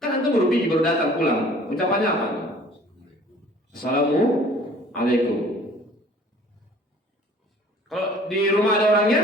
Kan antum baru pergi, baru datang pulang. Ucapannya apa? Assalamualaikum. Kalau di rumah ada orangnya,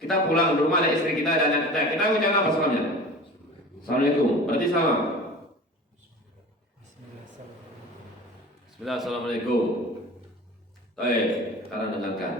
kita pulang, di rumah ada istri kita, ada anak kita. Kita ucapkan apa salamnya? Assalamualaikum. Berarti sama. Bismillah, assalamualaikum. Baik, sekarang dengarkan.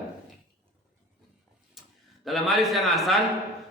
Dalam hadis yang hasan,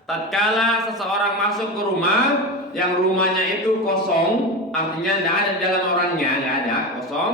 tatkala seseorang masuk ke rumah yang rumahnya itu kosong, artinya tidak ada di dalam orangnya, tidak ada, kosong,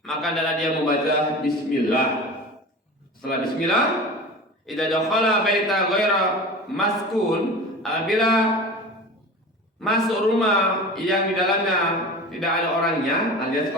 maka adalah dia membaca bismillah. Setelah bismillah, idza dakhala baita ghaira maskun, apabila masuk rumah yang di dalamnya tidak ada orangnya, alias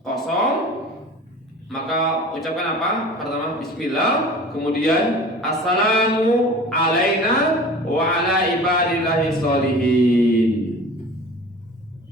kosong, maka ucapkan apa? Pertama bismillah, kemudian assalamu alaina wa ala ibadillahi sholihin.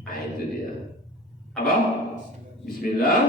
Nah, itu dia. Apa? Bismillah,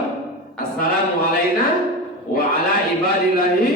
assalamu alaina wa ala ibadillahi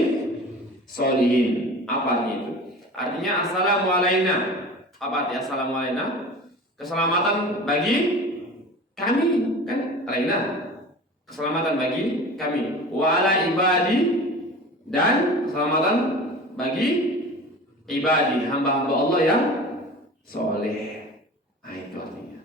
sholihin. Apa artinya itu? Artinya assalamu alaina. Apa artinya assalamu alaina? Keselamatan bagi kami, kan? Alaina. Keselamatan bagi kami. Wa ala ibadi, dan keselamatan bagi ibadi, hamba-hamba Allah yang soleh. Nah, itu artinya.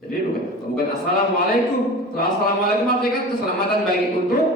Jadi bukan assalamualaikum. Kalau assalamualaikum artinya kan keselamatan bagi untuk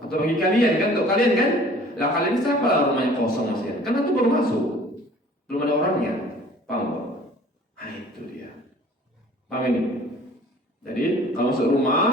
atau bagi kalian kan, untuk kalian kan. Lah kalian ini siapa lah rumahnya kosong masih? Kan itu baru masuk, belum ada orangnya. Paham? Nah, itu dia. Paham ini? Jadi kalau masuk rumah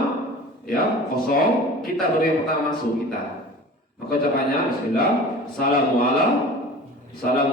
ya kosong, kita baru yang pertama masuk kita. Maka ucapannya bismillah, assalamu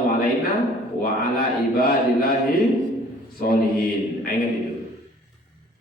alaina wa ala ibadillahi sholihin. Ingat itu.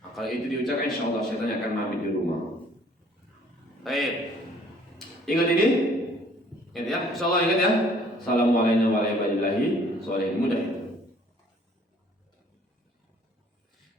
Nah, kalau itu diucapkan insyaallah syaitan akan mabit di rumah. Baik. Ingat ini? Ingat ya? Insyaallah ingat ya. Assalamu alaina wa ala ibadillahi sholihin. Mudah itu.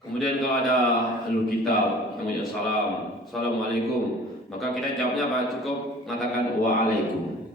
Kemudian kalau ada ahli kitab yang mengucapkan salam, assalamualaikum, maka kita jawabnya apa? Cukup mengatakan waalaikum.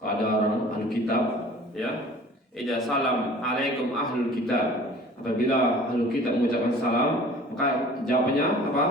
Kalau ada orang ahli kitab, ya, idza salam alaikum ahlul kitab. Apabila ahli kitab mengucapkan salam, maka jawabnya apa?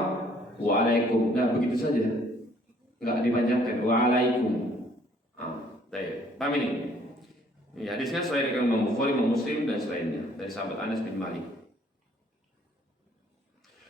Waalaikum. Nah, begitu saja. Enggak dipanjangkan. Waalaikum. Baik. Paham ini? Ini hadisnya sesuai dengan Imam Bukhari, Imam Muslim dan selainnya dari sahabat Anas bin Malik.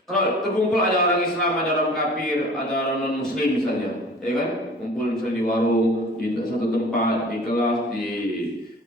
Kalau terkumpul ada orang Islam, ada orang kafir, ada orang non Muslim misalnya, ya kan? Kumpul misalnya di warung, di satu tempat, di kelas, di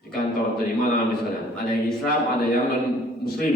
kantor atau di mana misalnya. Ada yang Islam, ada yang non Muslim.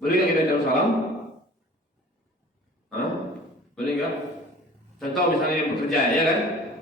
Boleh nggak kita ucapkan salam? Hah? Boleh nggak? Contoh misalnya yang bekerja, ya kan?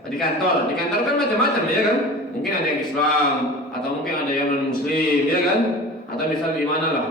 Di kantor kan macam-macam, ya kan? Mungkin ada yang Islam, atau mungkin ada yang non Muslim, ya kan? Atau misalnya di mana lah?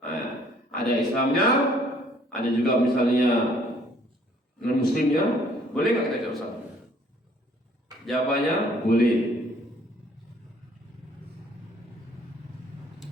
Nah, ada Islamnya, ada juga misalnya non Muslimnya. Boleh nggak kita ucapkan salam? Jawabannya boleh.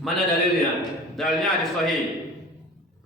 Mana dalilnya? Dalilnya hadis sahih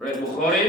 riwayat Bukhari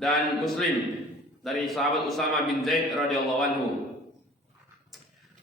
dan Muslim dari sahabat Usama bin Zaid radhiyallahu anhu.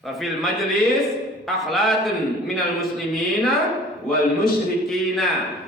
Wa fil majlis akhlatun minal muslimina wal musyrikina.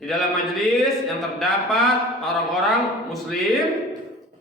Di dalam majlis yang terdapat orang-orang muslim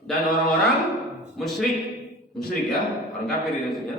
dan orang-orang musyrik. Musyrik ya, orang kafir ini maksudnya.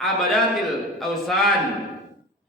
Abadatil ausan,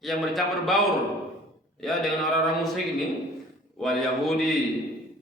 yang bercampur baur ya dengan orang-orang musyrik ini. Wal Yahudi,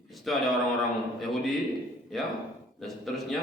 di situ ada orang-orang Yahudi ya, dan seterusnya.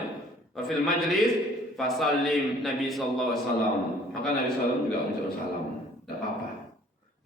Wa fil majlis fasallim Nabi sallallahu alaihi wasallam. Maka Nabi sallallahu juga mengucapkan salam. Tidak apa-apa.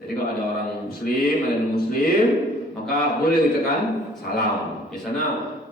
Jadi kalau ada orang muslim, ada non muslim, maka boleh ucapkan salam. Misalnya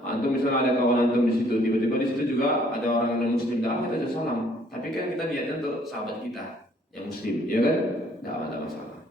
antum misalnya ada kawan antum di situ, tiba-tiba di situ juga ada orang non muslim, dah kita aja salam. Tapi kan kita niatnya untuk sahabat kita yang muslim, ya kan? Tidak ada masalah.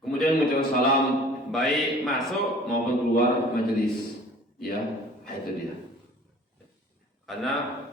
Kemudian mengucapkan salam baik masuk maupun keluar majelis, ya itu dia. Karena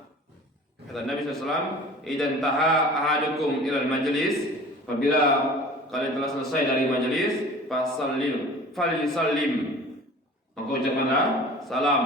kata Nabi SAW, idan taha ahadukum ilal majelis, apabila kalian telah selesai dari majelis, falisallim, maka ucapkanlah salam.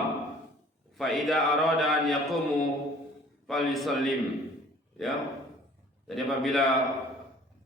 Fa idza arada an yaqumu falisallim, ya. Jadi apabila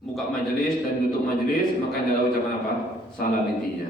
buka majelis dan tutup majelis, maka adalah ucapan apa? Salam intinya.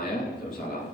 Ya, ucap salam.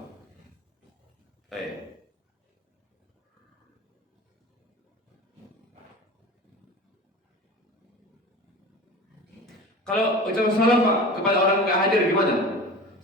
Kalau ucapan salam Pak kepada orang nggak hadir gimana?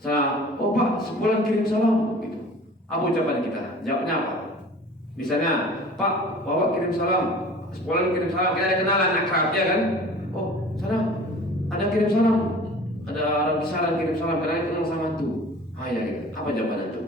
Salam. Oh Pak, sebulan kirim salam gitu. Apa ucapan kita? Jawabnya apa? Misalnya, Pak, Bapak kirim salam. Sebulan kirim salam. Kita ada kenalan akrab ya kan? Oh, salam. Ada kirim salam. Ada orang kisaran kirim salam karena kenal sama itu. Ya gitu. Apa jawaban itu?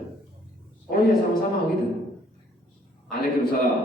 Oh iya sama-sama gitu. Waalaikumsalam.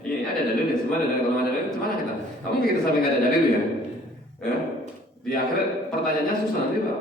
Ini ada dalilnya. Sebenarnya kalau ada dalil, gimana kita? Kamu kita sampai nggak ada dalil ya? Ya. Di akhirat pertanyaannya susah nanti Pak.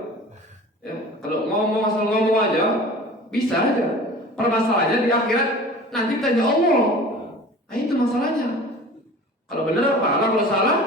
Ya. Kalau ngomong asal ngomong aja bisa aja. Permasalahannya di akhirat nanti tanya Allah. Nah itu masalahnya. Kalau benar pahala, kalau salah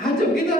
hajab kita.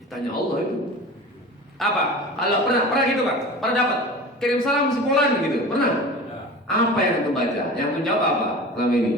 Ditanya Allah itu. Apa? Kalau pernah gitu Pak? Pernah dapat? Kirim salam sekolah gitu? Pernah? Apa yang itu baca? Yang itu jawab apa selama ini?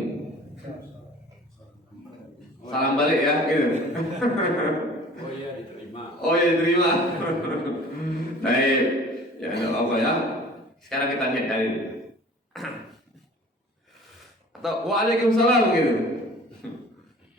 Salam balik ya, gitu. Oh iya diterima. Oh iya diterima. Baik, ya nggak apa ya. Sekarang kita lihat dari atau waalaikumsalam gitu.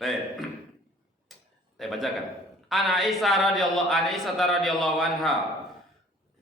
Baik, saya bacakan. Aisyah radhiyallahu anha.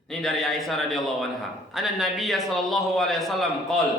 Ini dari Aisyah radhiyallahu anha. Nabiyya sallallahu alaihi wasallam qol,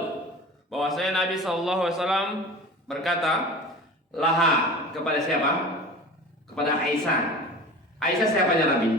bahwasanya Nabi sallallahu alaihi wasallam berkata, laha, kepada siapa? Kepada Aisyah. Aisyah siapanya Nabi?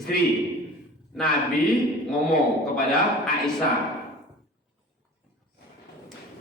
Istri. Nabi ngomong kepada Aisyah,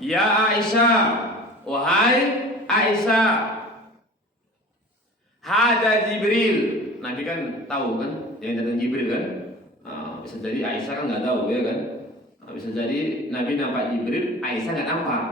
ya Aisyah, wahai Aisyah, hada Jibril. Nabi kan tahu kan yang datang Jibril kan. Bisa jadi Aisyah kan nggak tahu ya kan. Bisa jadi Nabi nampak Jibril, Aisyah nggak nampak.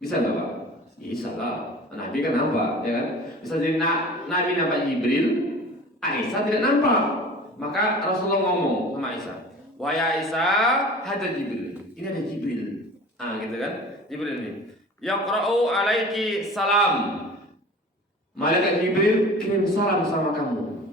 Bisa nggak Pak? Bisa lah. Nabi kan nampak ya kan. Bisa jadi Nabi nampak Jibril, Aisyah tidak nampak. Maka Rasulullah ngomong sama Aisyah, wahai Aisyah, hada Jibril. Ini ada Jibril. Gitu kan? Jibril ini. Yaqra'u alaiki salam. Malaikat Jibril kirim salam sama kamu.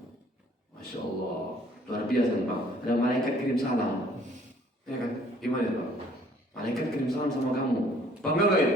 Masya Allah, luar biasa Pak. Ada malaikat kirim salam, ya kan? Gimana Pak? Malaikat kirim salam sama kamu. Bangga gak ya?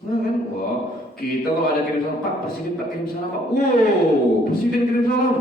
Enggak kan? Wah, Kita kalau ada kirim salam, Pak Presiden, Pak kirim salam Pak. Wow, Presiden kirim salam,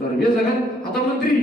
luar biasa kan? Atau Menteri,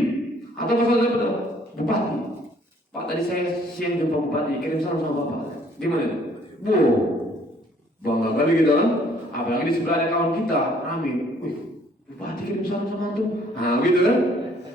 atau masalah apa? Bupati. Pak tadi saya siang jumpa Bupati, kirim salam sama Bapak. Gimana? Wow, bangga kali kita kan? Apalagi di sebelah ada kawan kita, rame. Wih, Bupati kirim salam sama antum. Nah gitu kan?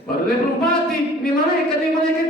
Baru lihat Bupati, ini malaikat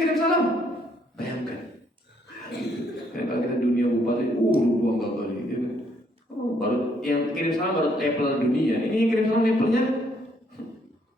kirim salam. Bayangkan. Kan kalau kita dunia Bupati, bangga kali. Gitu. Oh, baru yang kirim salam baru level dunia. Ini yang kirim salam levelnya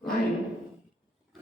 lain.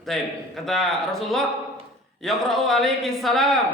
Baik, kata Rasulullah, yaqra'u alaiki salam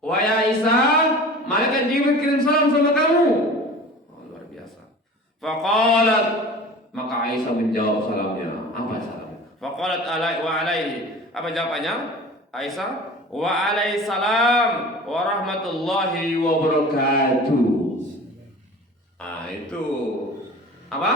wa ya Isa, malaikat Jibril kirim salam sama kamu. Oh, luar biasa. Faqalat, Maka Aisyah menjawab salamnya. Apa salamnya? faqalat wa alaihi. Apa jawabannya? Aisyah, wa alaihi salam wa rahmatullahi wa barakatuh. Itu apa?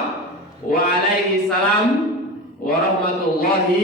Wa alaihi salam wa rahmatullahi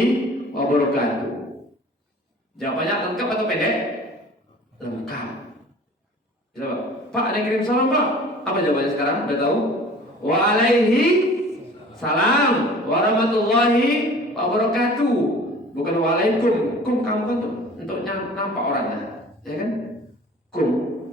wa barakatuh. Jawabannya lengkap atau pendek? Lengkap. Coba, Pak ada yang kirim salam Pak. Apa jawabannya sekarang? Udah tahu? Wa alaihi salam wa rahmatullahi wa barakatuh. Bukan wa alaikum. Kum kamu kan untuk nampak orangnya, ya kan? Kum.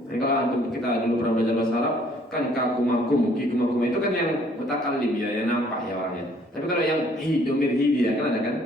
Jadi kalau antum kita dulu pernah belajar bahasa Arab, kan kakumakum, kikumakum itu kan yang mutakallim ya, yang nampak ya orangnya. Tapi kalau yang domir hi dia kan ada kan?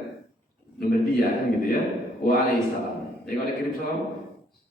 Domir dia kan gitu ya. Wa alaihi salam. Jadi kalau kirim salam,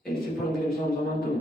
si perang kirim salam sama antum.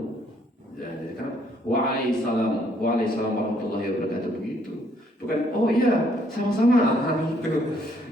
Ya, jadi kan wa alaihi salam warahmatullahi wabarakatuh begitu. Bukan oh iya, sama-sama. Gitu.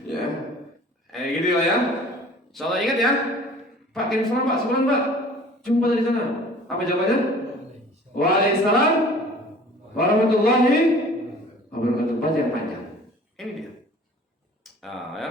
Ya. Gitu ya. Insyaallah ingat ya. Pak kirim salam Pak, sebulan Pak. Jumpa dari sana. Apa jawabannya? Waalaikumsalam warahmatullahi wabarakatuh. Baca yang panjang. Ini dia. Ya.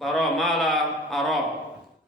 Tara mala arab.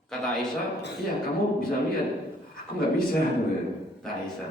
Kata Aisyah, iya kamu bisa lihat, aku nggak bisa. Kata Aisyah.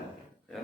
Ya.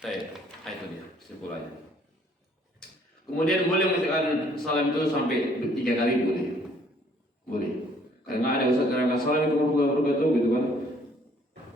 Baik, itu dia kesimpulannya. Kemudian boleh mengucapkan salam itu sampai 3 kali boleh. Karena ada Ustaz yang assalamualaikum warahmatullahi wabarakatuh gitu kan.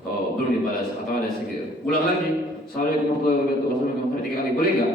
Oh belum dibalas atau ada sedikit. Ulang lagi. Assalamualaikum warahmatullahi wabarakatuh. Sampai 3 kali boleh nggak?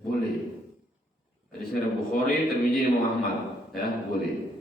Boleh. Ada Syarah Bukhari, Tirmidzi, Imam Ahmad, ya boleh.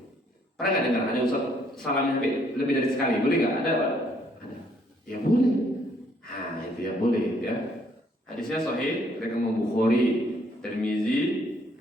Pernah nggak dengar ada Ustaz salam sampai lebih dari sekali? Boleh nggak? Ada Pak? Ada. Ya boleh. Nah itu ya boleh ya. Hadisnya sahih dari Imam Bukhari, Tirmidzi,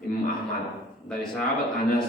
Imam Ahmad dari sahabat Anas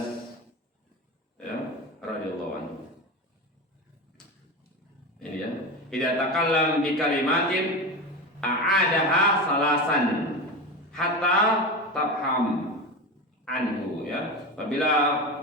ya radhiyallahu anhu. Ini ya. Idza takallam bi kalimatin a'adaha salasan hatta tafham anhu ya. Apabila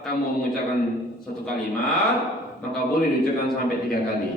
kamu mengucapkan satu kalimat, maka boleh diucapkan sampai 3 kali.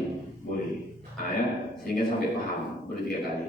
Boleh. Ya, sehingga sampai paham. Boleh 3 kali.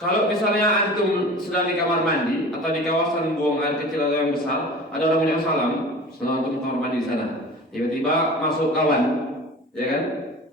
Kalau misalnya antum sedang di kamar mandi atau di kawasan buang air kecil atau yang besar, ada orang yang salam, setelah antum kamar mandi di sana, tiba-tiba masuk kawan, ya kan?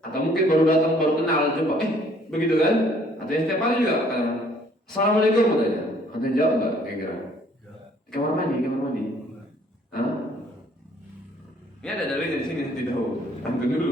Atau mungkin baru datang, baru kenal, jumpa, begitu kan? Atau yang setiap hari juga, assalamualaikum katanya, antum jawab nggak? Kira-kira? Di kamar mandi. Hah? Ini ada dalilnya di sini, tidak tahu. Antum dulu.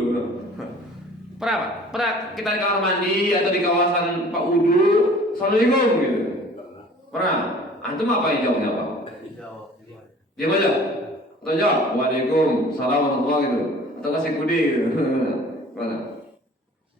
Pernah kita di kamar mandi atau di kawasan Pak Wudu, assalamualaikum gitu. Pernah? Antum apa yang jawabnya apa? Diam aja. Atau jawab, waalaikumsalam warahmatullahi gitu. Atau kasih kode gitu. Mana?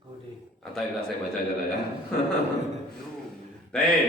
Kode. Atau tidak saya baca aja lah ya. Baik.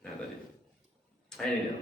Nah tadi. Ini dia.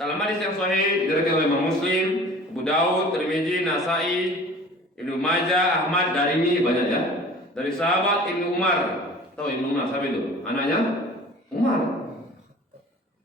Dalam hadis yang sahih diriwayatkan oleh Imam Muslim, Abu Daud, Tirmidzi, Nasai, Ibnu Majah, Ahmad, Darimi banyak ya. Dari sahabat Ibnu Umar. Tahu Ibnu Umar siapa itu? Anaknya Umar.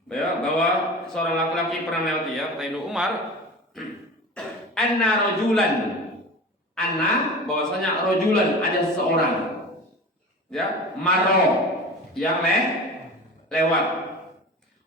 Ya, bahwa seorang laki-laki pernah melewati ya, kata Ibnu Umar, anna rajulan. Anna bahwasanya rajulan ada seorang. Ya, maro yang lewat.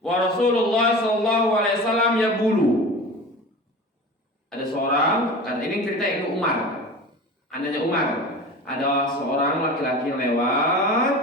Wa Rasulullah sallallahu alaihi wasallam yaqulu. Ada seorang, kan ini cerita Ibnu Umar. Anaknya Umar. Ada seorang laki-laki yang lewat,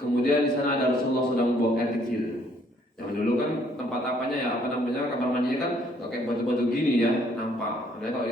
kemudian di sana ada Rasulullah sedang buang air kecil. Zaman dulu kan tempat apanya ya, apa namanya, kamar mandinya kan kayak batu-batu gini ya, nampak. Ada kalau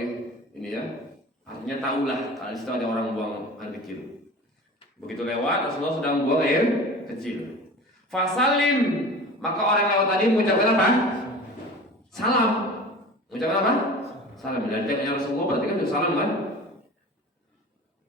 ini ya, artinya tahulah kalau di situ ada orang buang air kecil. Begitu lewat, Rasulullah sedang buang air kecil. Fasalim, maka orang lewat tadi mengucapkan apa? Salam. Mengucapkan apa? Salam. Dari tengoknya Rasulullah berarti kan itu salam kan?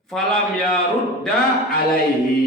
Falam yarudda alaihi,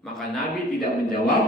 maka Nabi tidak menjawab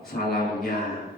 salamnya.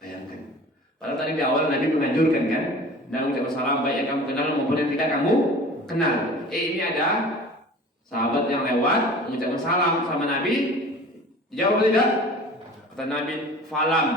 Bayangkan. Padahal tadi di awal Nabi menganjurkan kan, dan mengucapkan salam baik yang kamu kenal maupun yang tidak kamu kenal. Ini ada sahabat yang lewat mengucapkan salam sama Nabi, jawab tidak? Kata Nabi, falam,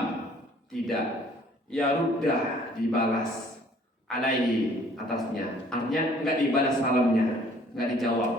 tidak. Yarudda, dibalas. Alaihi, atasnya. Artinya enggak dibalas salamnya, enggak dijawab.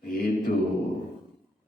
Itu.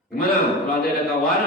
Gimana? Kalau ada kawan,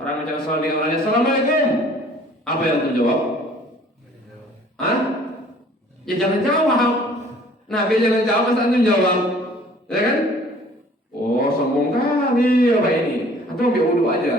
orang mengucapkan salam di orangnya, Assalamualaikum. Apa yang terjawab? Hah? Ya jangan jawab. Nabi jangan jawab, masa antum jawab, ya kan? Oh, sombong kali apa ini? Atau ambil wudu aja.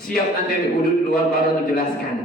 Siap nanti ambil wudu di luar baru menjelaskan.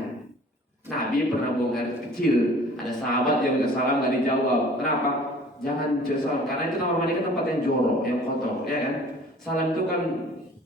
Nabi pernah buang air kecil. Ada sahabat yang minta salam nggak dijawab. Kenapa? Jangan salam, karena itu kamar mandi kan tempat yang jorok, yang kotor, ya kan? Salam itu kan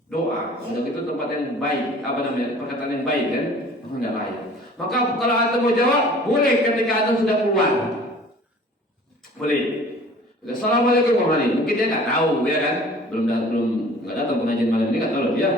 doa, udah itu tempat yang baik, apa namanya, perkataan yang baik kan? Enggak layak. Maka kalau antum mau jawab, boleh ketika antum sudah keluar. Boleh. Assalamualaikum warahmatullahi. Mungkin dia nggak tahu, ya kan? Belum nggak datang pengajian malam ini, nggak tahu dia.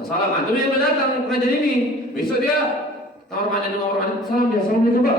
Salam antum yang belum datang pengajian ini. Besok dia kamar mandi salam dia, assalamualaikum pak.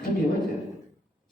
Antum diam aja.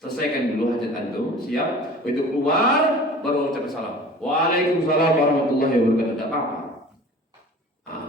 Selesaikan dulu hajat antum, siap. Begitu keluar baru ucap salam. Waalaikumsalam warahmatullahi wabarakatuh. Tidak apa-apa.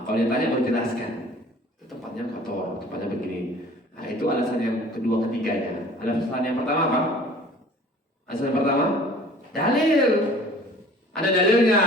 Kalau dia tanya baru jelaskan. Itu tempatnya kotor, tempatnya begini. Nah, itu alasan yang kedua ketiganya. Alasan yang pertama apa? Alasan yang pertama, dalil. Ada dalilnya.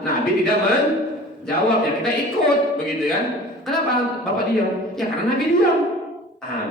Nabi tidak menjawab, ya kita ikut, begitu kan? Kenapa Bapak diam? Ya karena Nabi diam.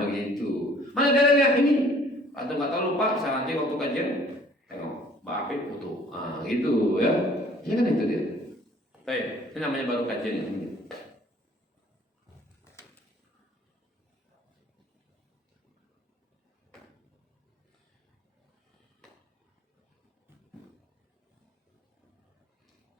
Begitu. Mana dalilnya? Ini. Atau nggak tahu lupa, saya nanti waktu kajian tengok Mbak Apip foto, gitu ya. Ya kan itu dia. Baik, ini namanya baru kajian ini.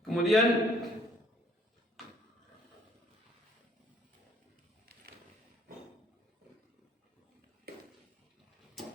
Kemudian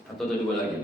atau ada dua lagi.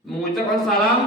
Mengucapkan salam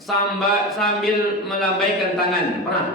sambil melambaikan tangan. Pernah?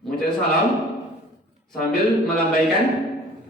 Mengucapkan salam sambil melambaikan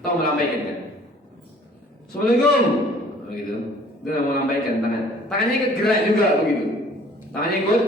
atau melambaikan kan? Assalamualaikum. Begitu. Dia melambaikan tangan. Tangannya ikut gerak juga begitu. Tangannya ikut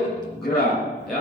gerak, ya.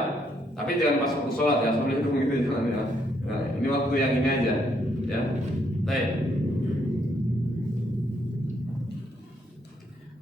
Tapi jangan pas waktu sholat ya. Assalamualaikum gitu jangan ya. Nah, ini waktu yang ini aja, ya. Baik.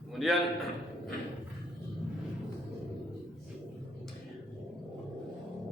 Kemudian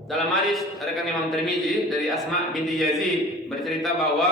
dalam hadis rekan Imam Tirmidzi dari Asma binti Yazid bercerita bahwa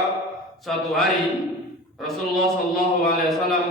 suatu hari Rasulullah Shallallahu Alaihi Wasallam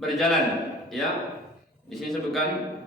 berjalan, ya. Di sini sebutkan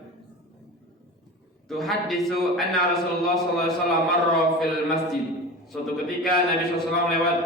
tuhaddisu anna Rasulullah Shallallahu Alaihi Wasallam marra fil masjid. Suatu ketika Nabi SAW lewat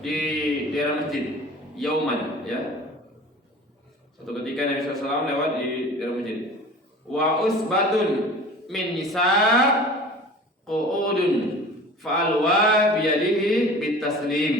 di daerah masjid, yauman, ya. Suatu ketika Nabi SAW lewat di daerah masjid. Wa usbatun min nisa qu'udun fa'alwa biyadihi bitaslim.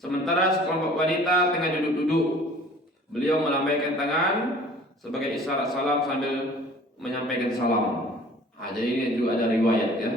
Sementara sekelompok wanita tengah duduk-duduk, beliau melambaikan tangan sebagai isyarat salam sambil menyampaikan salam. Jadi ini juga ada riwayat, ya.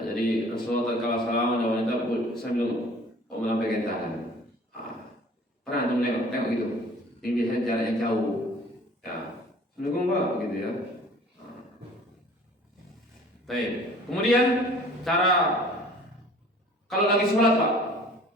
Jadi Rasulullah tatkala salam ada wanita sambil melambaikan tangan. Pernah antum tengok gitu? Ini biasanya jaraknya jauh, ya. Assalamualaikum Pak, gitu ya. Baik. Kemudian cara kalau lagi sholat Pak,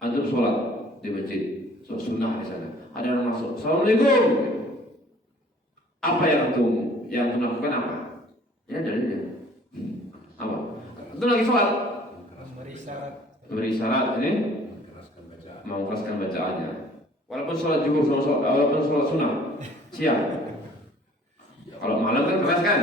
antum sholat di masjid, sholat sunnah misalnya, ada orang masuk, Assalamualaikum. Apa yang antum lakukan apa? Ya dalilnya. Apa? Antum lagi sholat, beri isyarat ini, mau keraskan bacaannya. Walaupun sholat zuhur, walaupun sholat sunnah, siang. Kalau malam kan keras kan?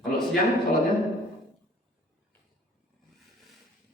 Kalau siang sholatnya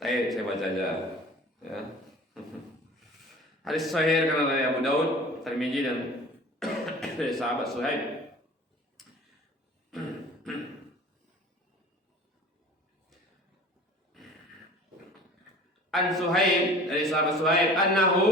Baik, saya baca aja. Ya. Hadis sahih karena dari Abu Daud, Tirmizi dan dari sahabat Suhaib. An Suhaib, dari sahabat Suhaib, annahu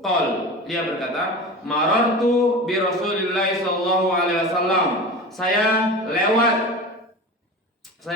qol, dia berkata, marartu bi Rasulillah sallallahu alaihi wasallam. Saya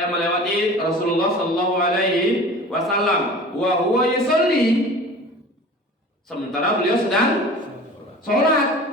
melewati Rasulullah sallallahu alaihi wasallam wa huwa yusalli. Sementara beliau sedang sholat.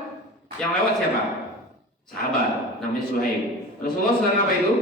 Yang lewat siapa? Sahabat namanya Suhaib. Rasulullah sedang apa itu?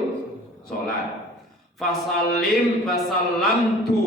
Sholat. Fasallamtu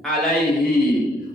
alaihi,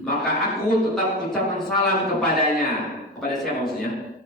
maka aku tetap ucapkan salam kepadanya. Kepada siapa maksudnya?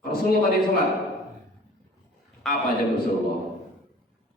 Rasulullah tadi sholat. Apa jawab Rasulullah?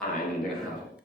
Ini dengan hal.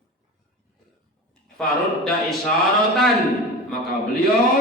Farudda isyaratan, maka beliau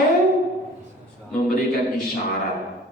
memberikan isyarat.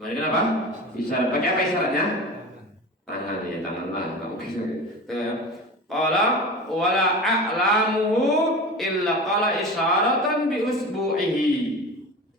Memberikan apa? Isyarat. Pakai apa isyaratnya? Tangan ya, tangan lah. Qala wala a'lamuhu illa qala isyaratan bi usbu'ihi.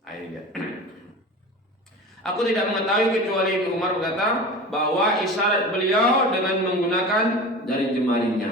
Ini dia. Aku tidak mengetahui kecuali Ibnu Umar berkata bahwa isyarat beliau dengan menggunakan jari jemarinya.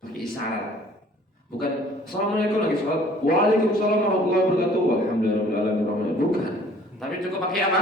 Pakai isyarat. Bukan assalamualaikum lagi sholat, waalaikumsalam warahmatullahi wabarakatuh, alhamdulillah. Bukan. Tapi cukup pakai apa?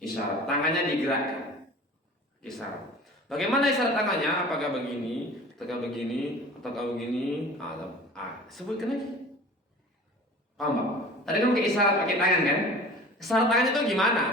Isyarat. Tangannya digerakkan. Isyarat. Bagaimana isyarat tangannya? Apakah begini, ataukah begini, ataukah begini? Sebutkan lagi. Paham Pak? Tadi kan pakai isyarat, pakai tangan kan? Isyarat tangannya itu gimana?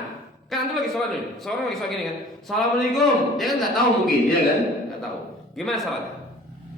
Kan antum lagi sholat nih, seorang lagi sholat gini kan? Assalamualaikum. Dia kan nggak tahu mungkin, ya kan? Nggak tahu. Gimana syaratnya?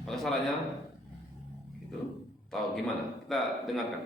Maka syaratnya itu tahu gimana? Kita dengarkan.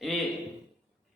Ini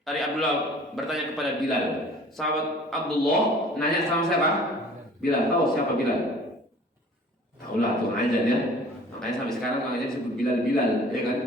dari Abdullah bertanya kepada Bilal. Sahabat Abdullah nanya sama siapa? Bilal. Tahu siapa Bilal? Tahulah tukang ajan ya. Makanya sampai sekarang tukang ajan disebut Bilal, ya kan?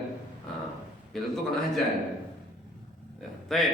Bilal itu tukang ajan. Ya. Baik.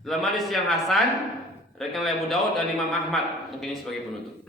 Dalam hadis yang hasan diriwayatkan oleh Abu Daud dan Imam Ahmad, mungkin ini sebagai penutup.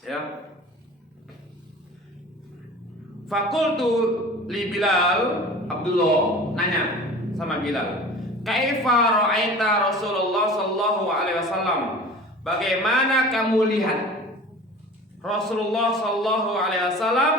Ya. Fakultu li Bilal, Abdullah nanya sama Bilal, kaifa ra'aita Rasulullah sallallahu alaihi wasallam? Bagaimana kamu lihat Rasulullah sallallahu alaihi wasallam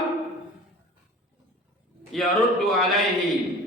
yaruddu alaihi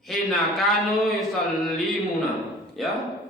hina kanu yusallimuna, ya,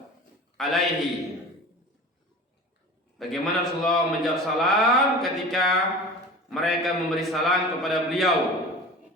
alaihi. Bagaimana Rasulullah menjawab salam ketika mereka memberi salam kepada beliau,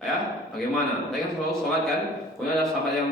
ya? Bagaimana? Tadi kan selalu sholat kan? Kemudian ada sahabat yang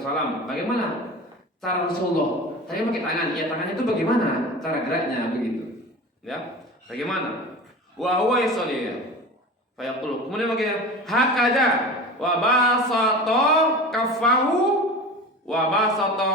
salam. Bagaimana cara Rasulullah? Tadi pakai tangan. Ya, tangannya itu bagaimana? Cara geraknya begitu. Ya? Bagaimana? Wa huwa yusalli. Fa yaqulu. Kemudian bagaimana? Hakaza wa basata kaffahu wa basata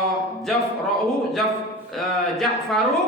Ja'faru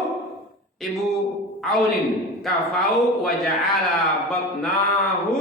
ibu Aunin kafau wa ja'ala batnahu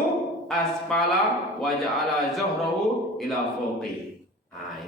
asfala wa ja'ala zuhrahu ila fawqi.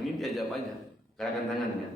Ini dia jawabannya, gerakan tangannya.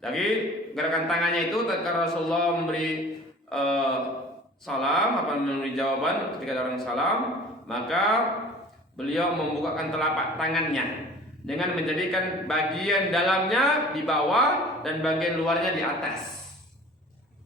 Jadi gerakan tangannya itu ketika Rasulullah memberi salam, memberi jawaban ketika orang salam, maka beliau membukakan telapak tangannya dengan menjadikan bagian dalamnya di bawah dan bagian luarnya di atas.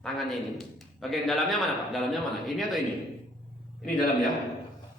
Tangannya ini. Bagian dalamnya mana Pak? Dalamnya mana? Ini atau ini? Ini dalam ya.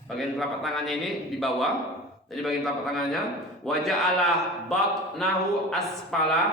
Bagian telapak tangannya ini di bawah. Jadi bagian telapak tangannya waja'ala batnahu asfala.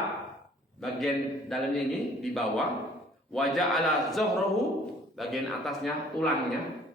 Bagian dalamnya ini di bawah. Waja'ala zuhruhu, bagian atasnya tulangnya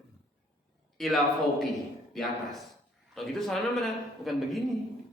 ila fauqi, di atas. Kalau gitu salamnya mana? Bukan begini.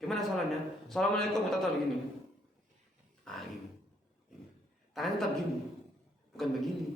Gimana salamnya? Assalamualaikum, tetap begini. Ini. Tangannya tetap begini. Bukan begini.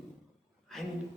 Ini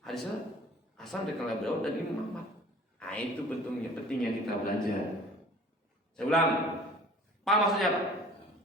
hadisnya Hasan dari Abu Daud dan Imam Ahmad. Itu pentingnya kita belajar. Saya ulang. Apa maksudnya Pak?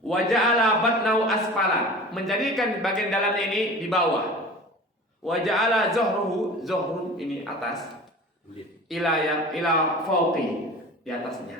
Waja'ala batnahu asfala, menjadikan bagian dalamnya ini di bawah. Waja'ala zuhruhu ini atas. Ila fawqi, di atasnya.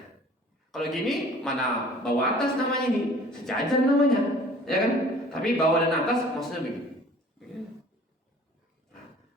Kalau gini mana bawah atas namanya ini? Sejajar namanya, ya kan? Tapi bawah dan atas maksudnya begini.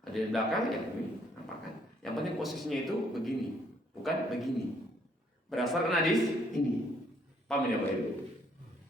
Ada di belakang ya ini, apa kan? Yang penting posisinya itu begini. bukan begini. Berdasarkan hadis ini. Paham ya Pak Ibu?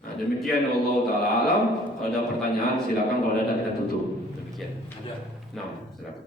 Nah, demikian Allah taala alam. Kalau ada pertanyaan silakan, kalau ada kita tutup. Demikian. Ada. Nah, silakan.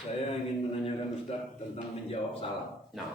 Saya ingin menanyakan Ustaz tentang menjawab salam. Nah,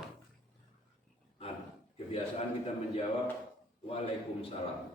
Kebiasaan kita menjawab Waalaikumsalam.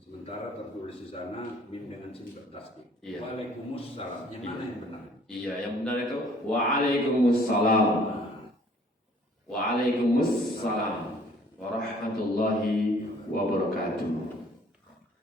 Sementara tertulis di sana mim dengan sifat tasdid. Iya. Waalaikumsalam. Yang mana yang benar? iya, yang benar itu Waalaikumsalam. Waalaikumsalam warahmatullahi wabarakatuh.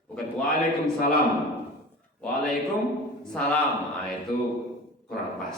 Bukan Waalaikumsalam. Waalaikumsalam. Nah, itu kurang pas.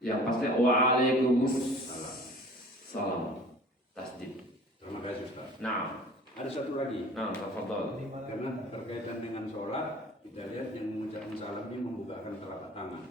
Yang pasti Waalaikumsalam. Tasdid. Terima kasih Ustaz. Nah, Ada satu lagi. tafadhol. Karena berkaitan dengan sholat, kita lihat yang mengucapkan salam ini membukakan telapak tangan.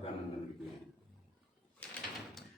Kanan dan kiri.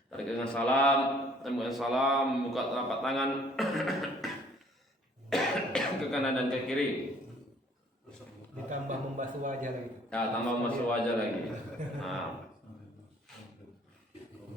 Tarik dengan salam, temukan salam, buka telapak tangan ke kanan dan ke kiri. Ditambah membasuh wajah lagi. Ya, tambah masuk wajah lagi. Nah,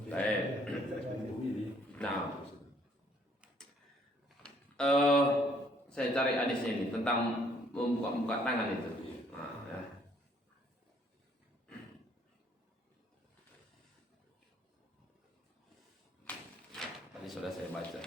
baik. Nah, saya cari hadisnya ini tentang membuka tangan itu. Nah, ya. Tadi sudah saya baca.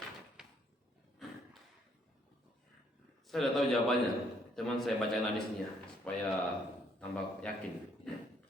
Saya sudah tahu jawabannya, cuman saya bacakan hadisnya supaya tambah yakin.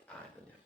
Ah, itu dia.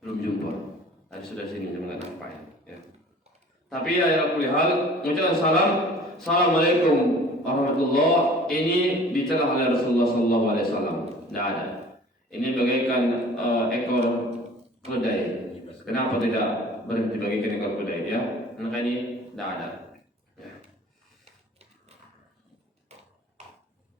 Belum jumpa. Tadi sudah sini cuma nggak nampak ya. Tapi ya hal mengucapkan salam, assalamualaikum warahmatullah. Ini dicelah oleh Rasulullah SAW. Tidak ada. Ini bagaikan ekor keledai. Kenapa tidak berhenti bagikan ekor keledai ya? Karena ini tidak ada. Ya.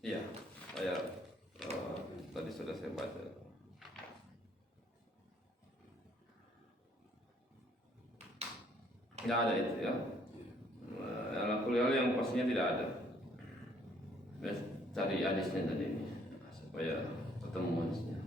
Iya, saya tadi sudah saya baca. Tidak ada itu ya. Kuliah yang pastinya tidak ada. Cari hadisnya tadi supaya ketemu hadisnya.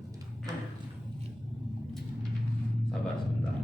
Sabar sebentar.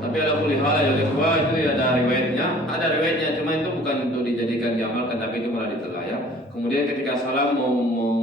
Tapi ada kulihal ya itu ada riwayatnya, cuma itu bukan untuk dijadikan diamalkan, tapi itu malah ditelah ya. Kemudian ketika salam mau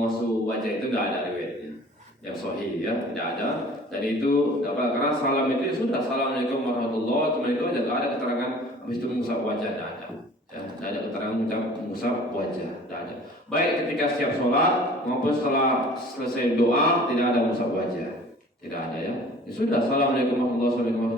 masuk wajah itu tidak ada riwayatnya yang sahih ya, tidak ada. Dan itu karena salam itu sudah assalamualaikum warahmatullah, cuma itu aja, tidak ada keterangan habis itu mengusap wajah, tidak ada. Ya, tidak ada keterangan mengusap wajah, tidak ada. Baik ketika siap sholat maupun setelah selesai doa tidak ada mengusap wajah, tidak ada ya. Ya sudah, assalamualaikum warahmatullahi wabarakatuh.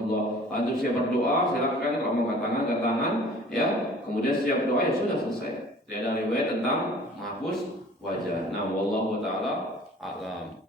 Antum siap berdoa, silakan kalau mau angkat tangan, ya. Kemudian siap doa ya sudah selesai. Tidak ada riwayat tentang menghapus wajah. Nah, wallahu taala a'lam.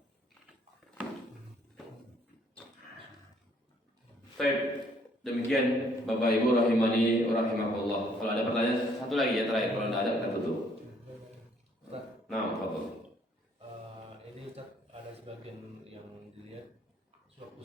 Baik, demikian Bapak Ibu rahimani wa rahimakumullah. Kalau ada pertanyaan satu lagi ya terakhir, kalau tidak ada kita tutup. Nah, Pak. Ini Ustaz, ada sebagian yang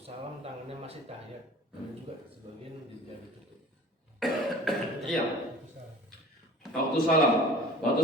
salam tangannya masih tahiyat. Ada juga sebagian jadi tutup. Iya. Waktu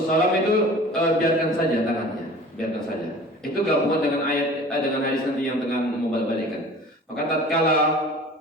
salam itu biarkan saja tangannya, biarkan saja. Itu gabungan dengan ayat dengan hadis nanti yang tengah membalik-balikkan. Maka tatkala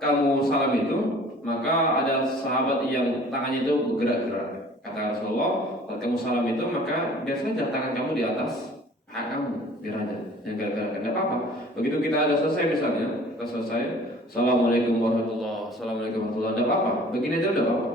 kamu salam itu, maka ada sahabat yang tangannya itu bergerak-gerak. Kata Rasulullah, kalau kamu salam itu maka biar saja tangan kamu di atas kamu, biar aja, jangan gerak-gerak. Tidak apa-apa. Begitu kita ada selesai misalnya, kita selesai, Assalamualaikum warahmatullahi wabarakatuh. Tidak apa-apa. Begini aja tidak apa-apa.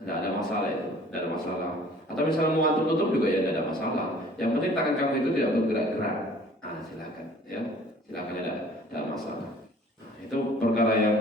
Tidak ada masalah itu, tidak ada masalah. Atau misalnya mau antum tutup juga ya tidak ada masalah. Yang penting tangan kamu itu tidak bergerak-gerak. Silakan, ya, silakan, tidak masalah. Itu perkara yang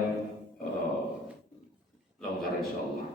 longgar insyaallah.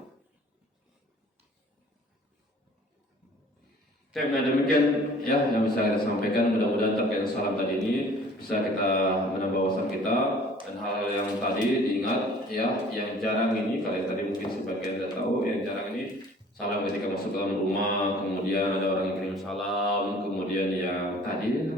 Oke, nah demikian ya yang bisa kita sampaikan. Mudah-mudahan terkait salam tadi ini bisa kita menambah wawasan kita dan hal yang tadi diingat ya, yang jarang ini kalian tadi mungkin sebagian tidak tahu, yang jarang ini salam ketika masuk ke dalam rumah, kemudian ada orang yang kirim salam, kemudian yang tadi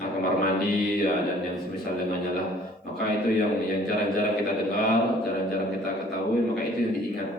kamar mandi ya, dan yang semisal dengannya lah. Maka itu yang jarang-jarang kita dengar, jarang-jarang kita ketahui, maka itu yang diingat.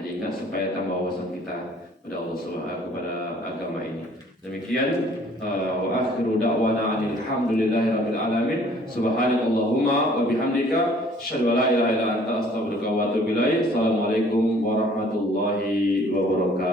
Diingat supaya tambah wawasan kita kepada Allah Subhanahu kepada agama ini. Demikian wa akhiru da'wana alhamdulillahirabbil alamin. Subhanakallahumma wa bihamdika asyhadu an la ilaha illa anta astaghfiruka wa atubu ilaik. Assalamualaikum warahmatullahi wabarakatuh.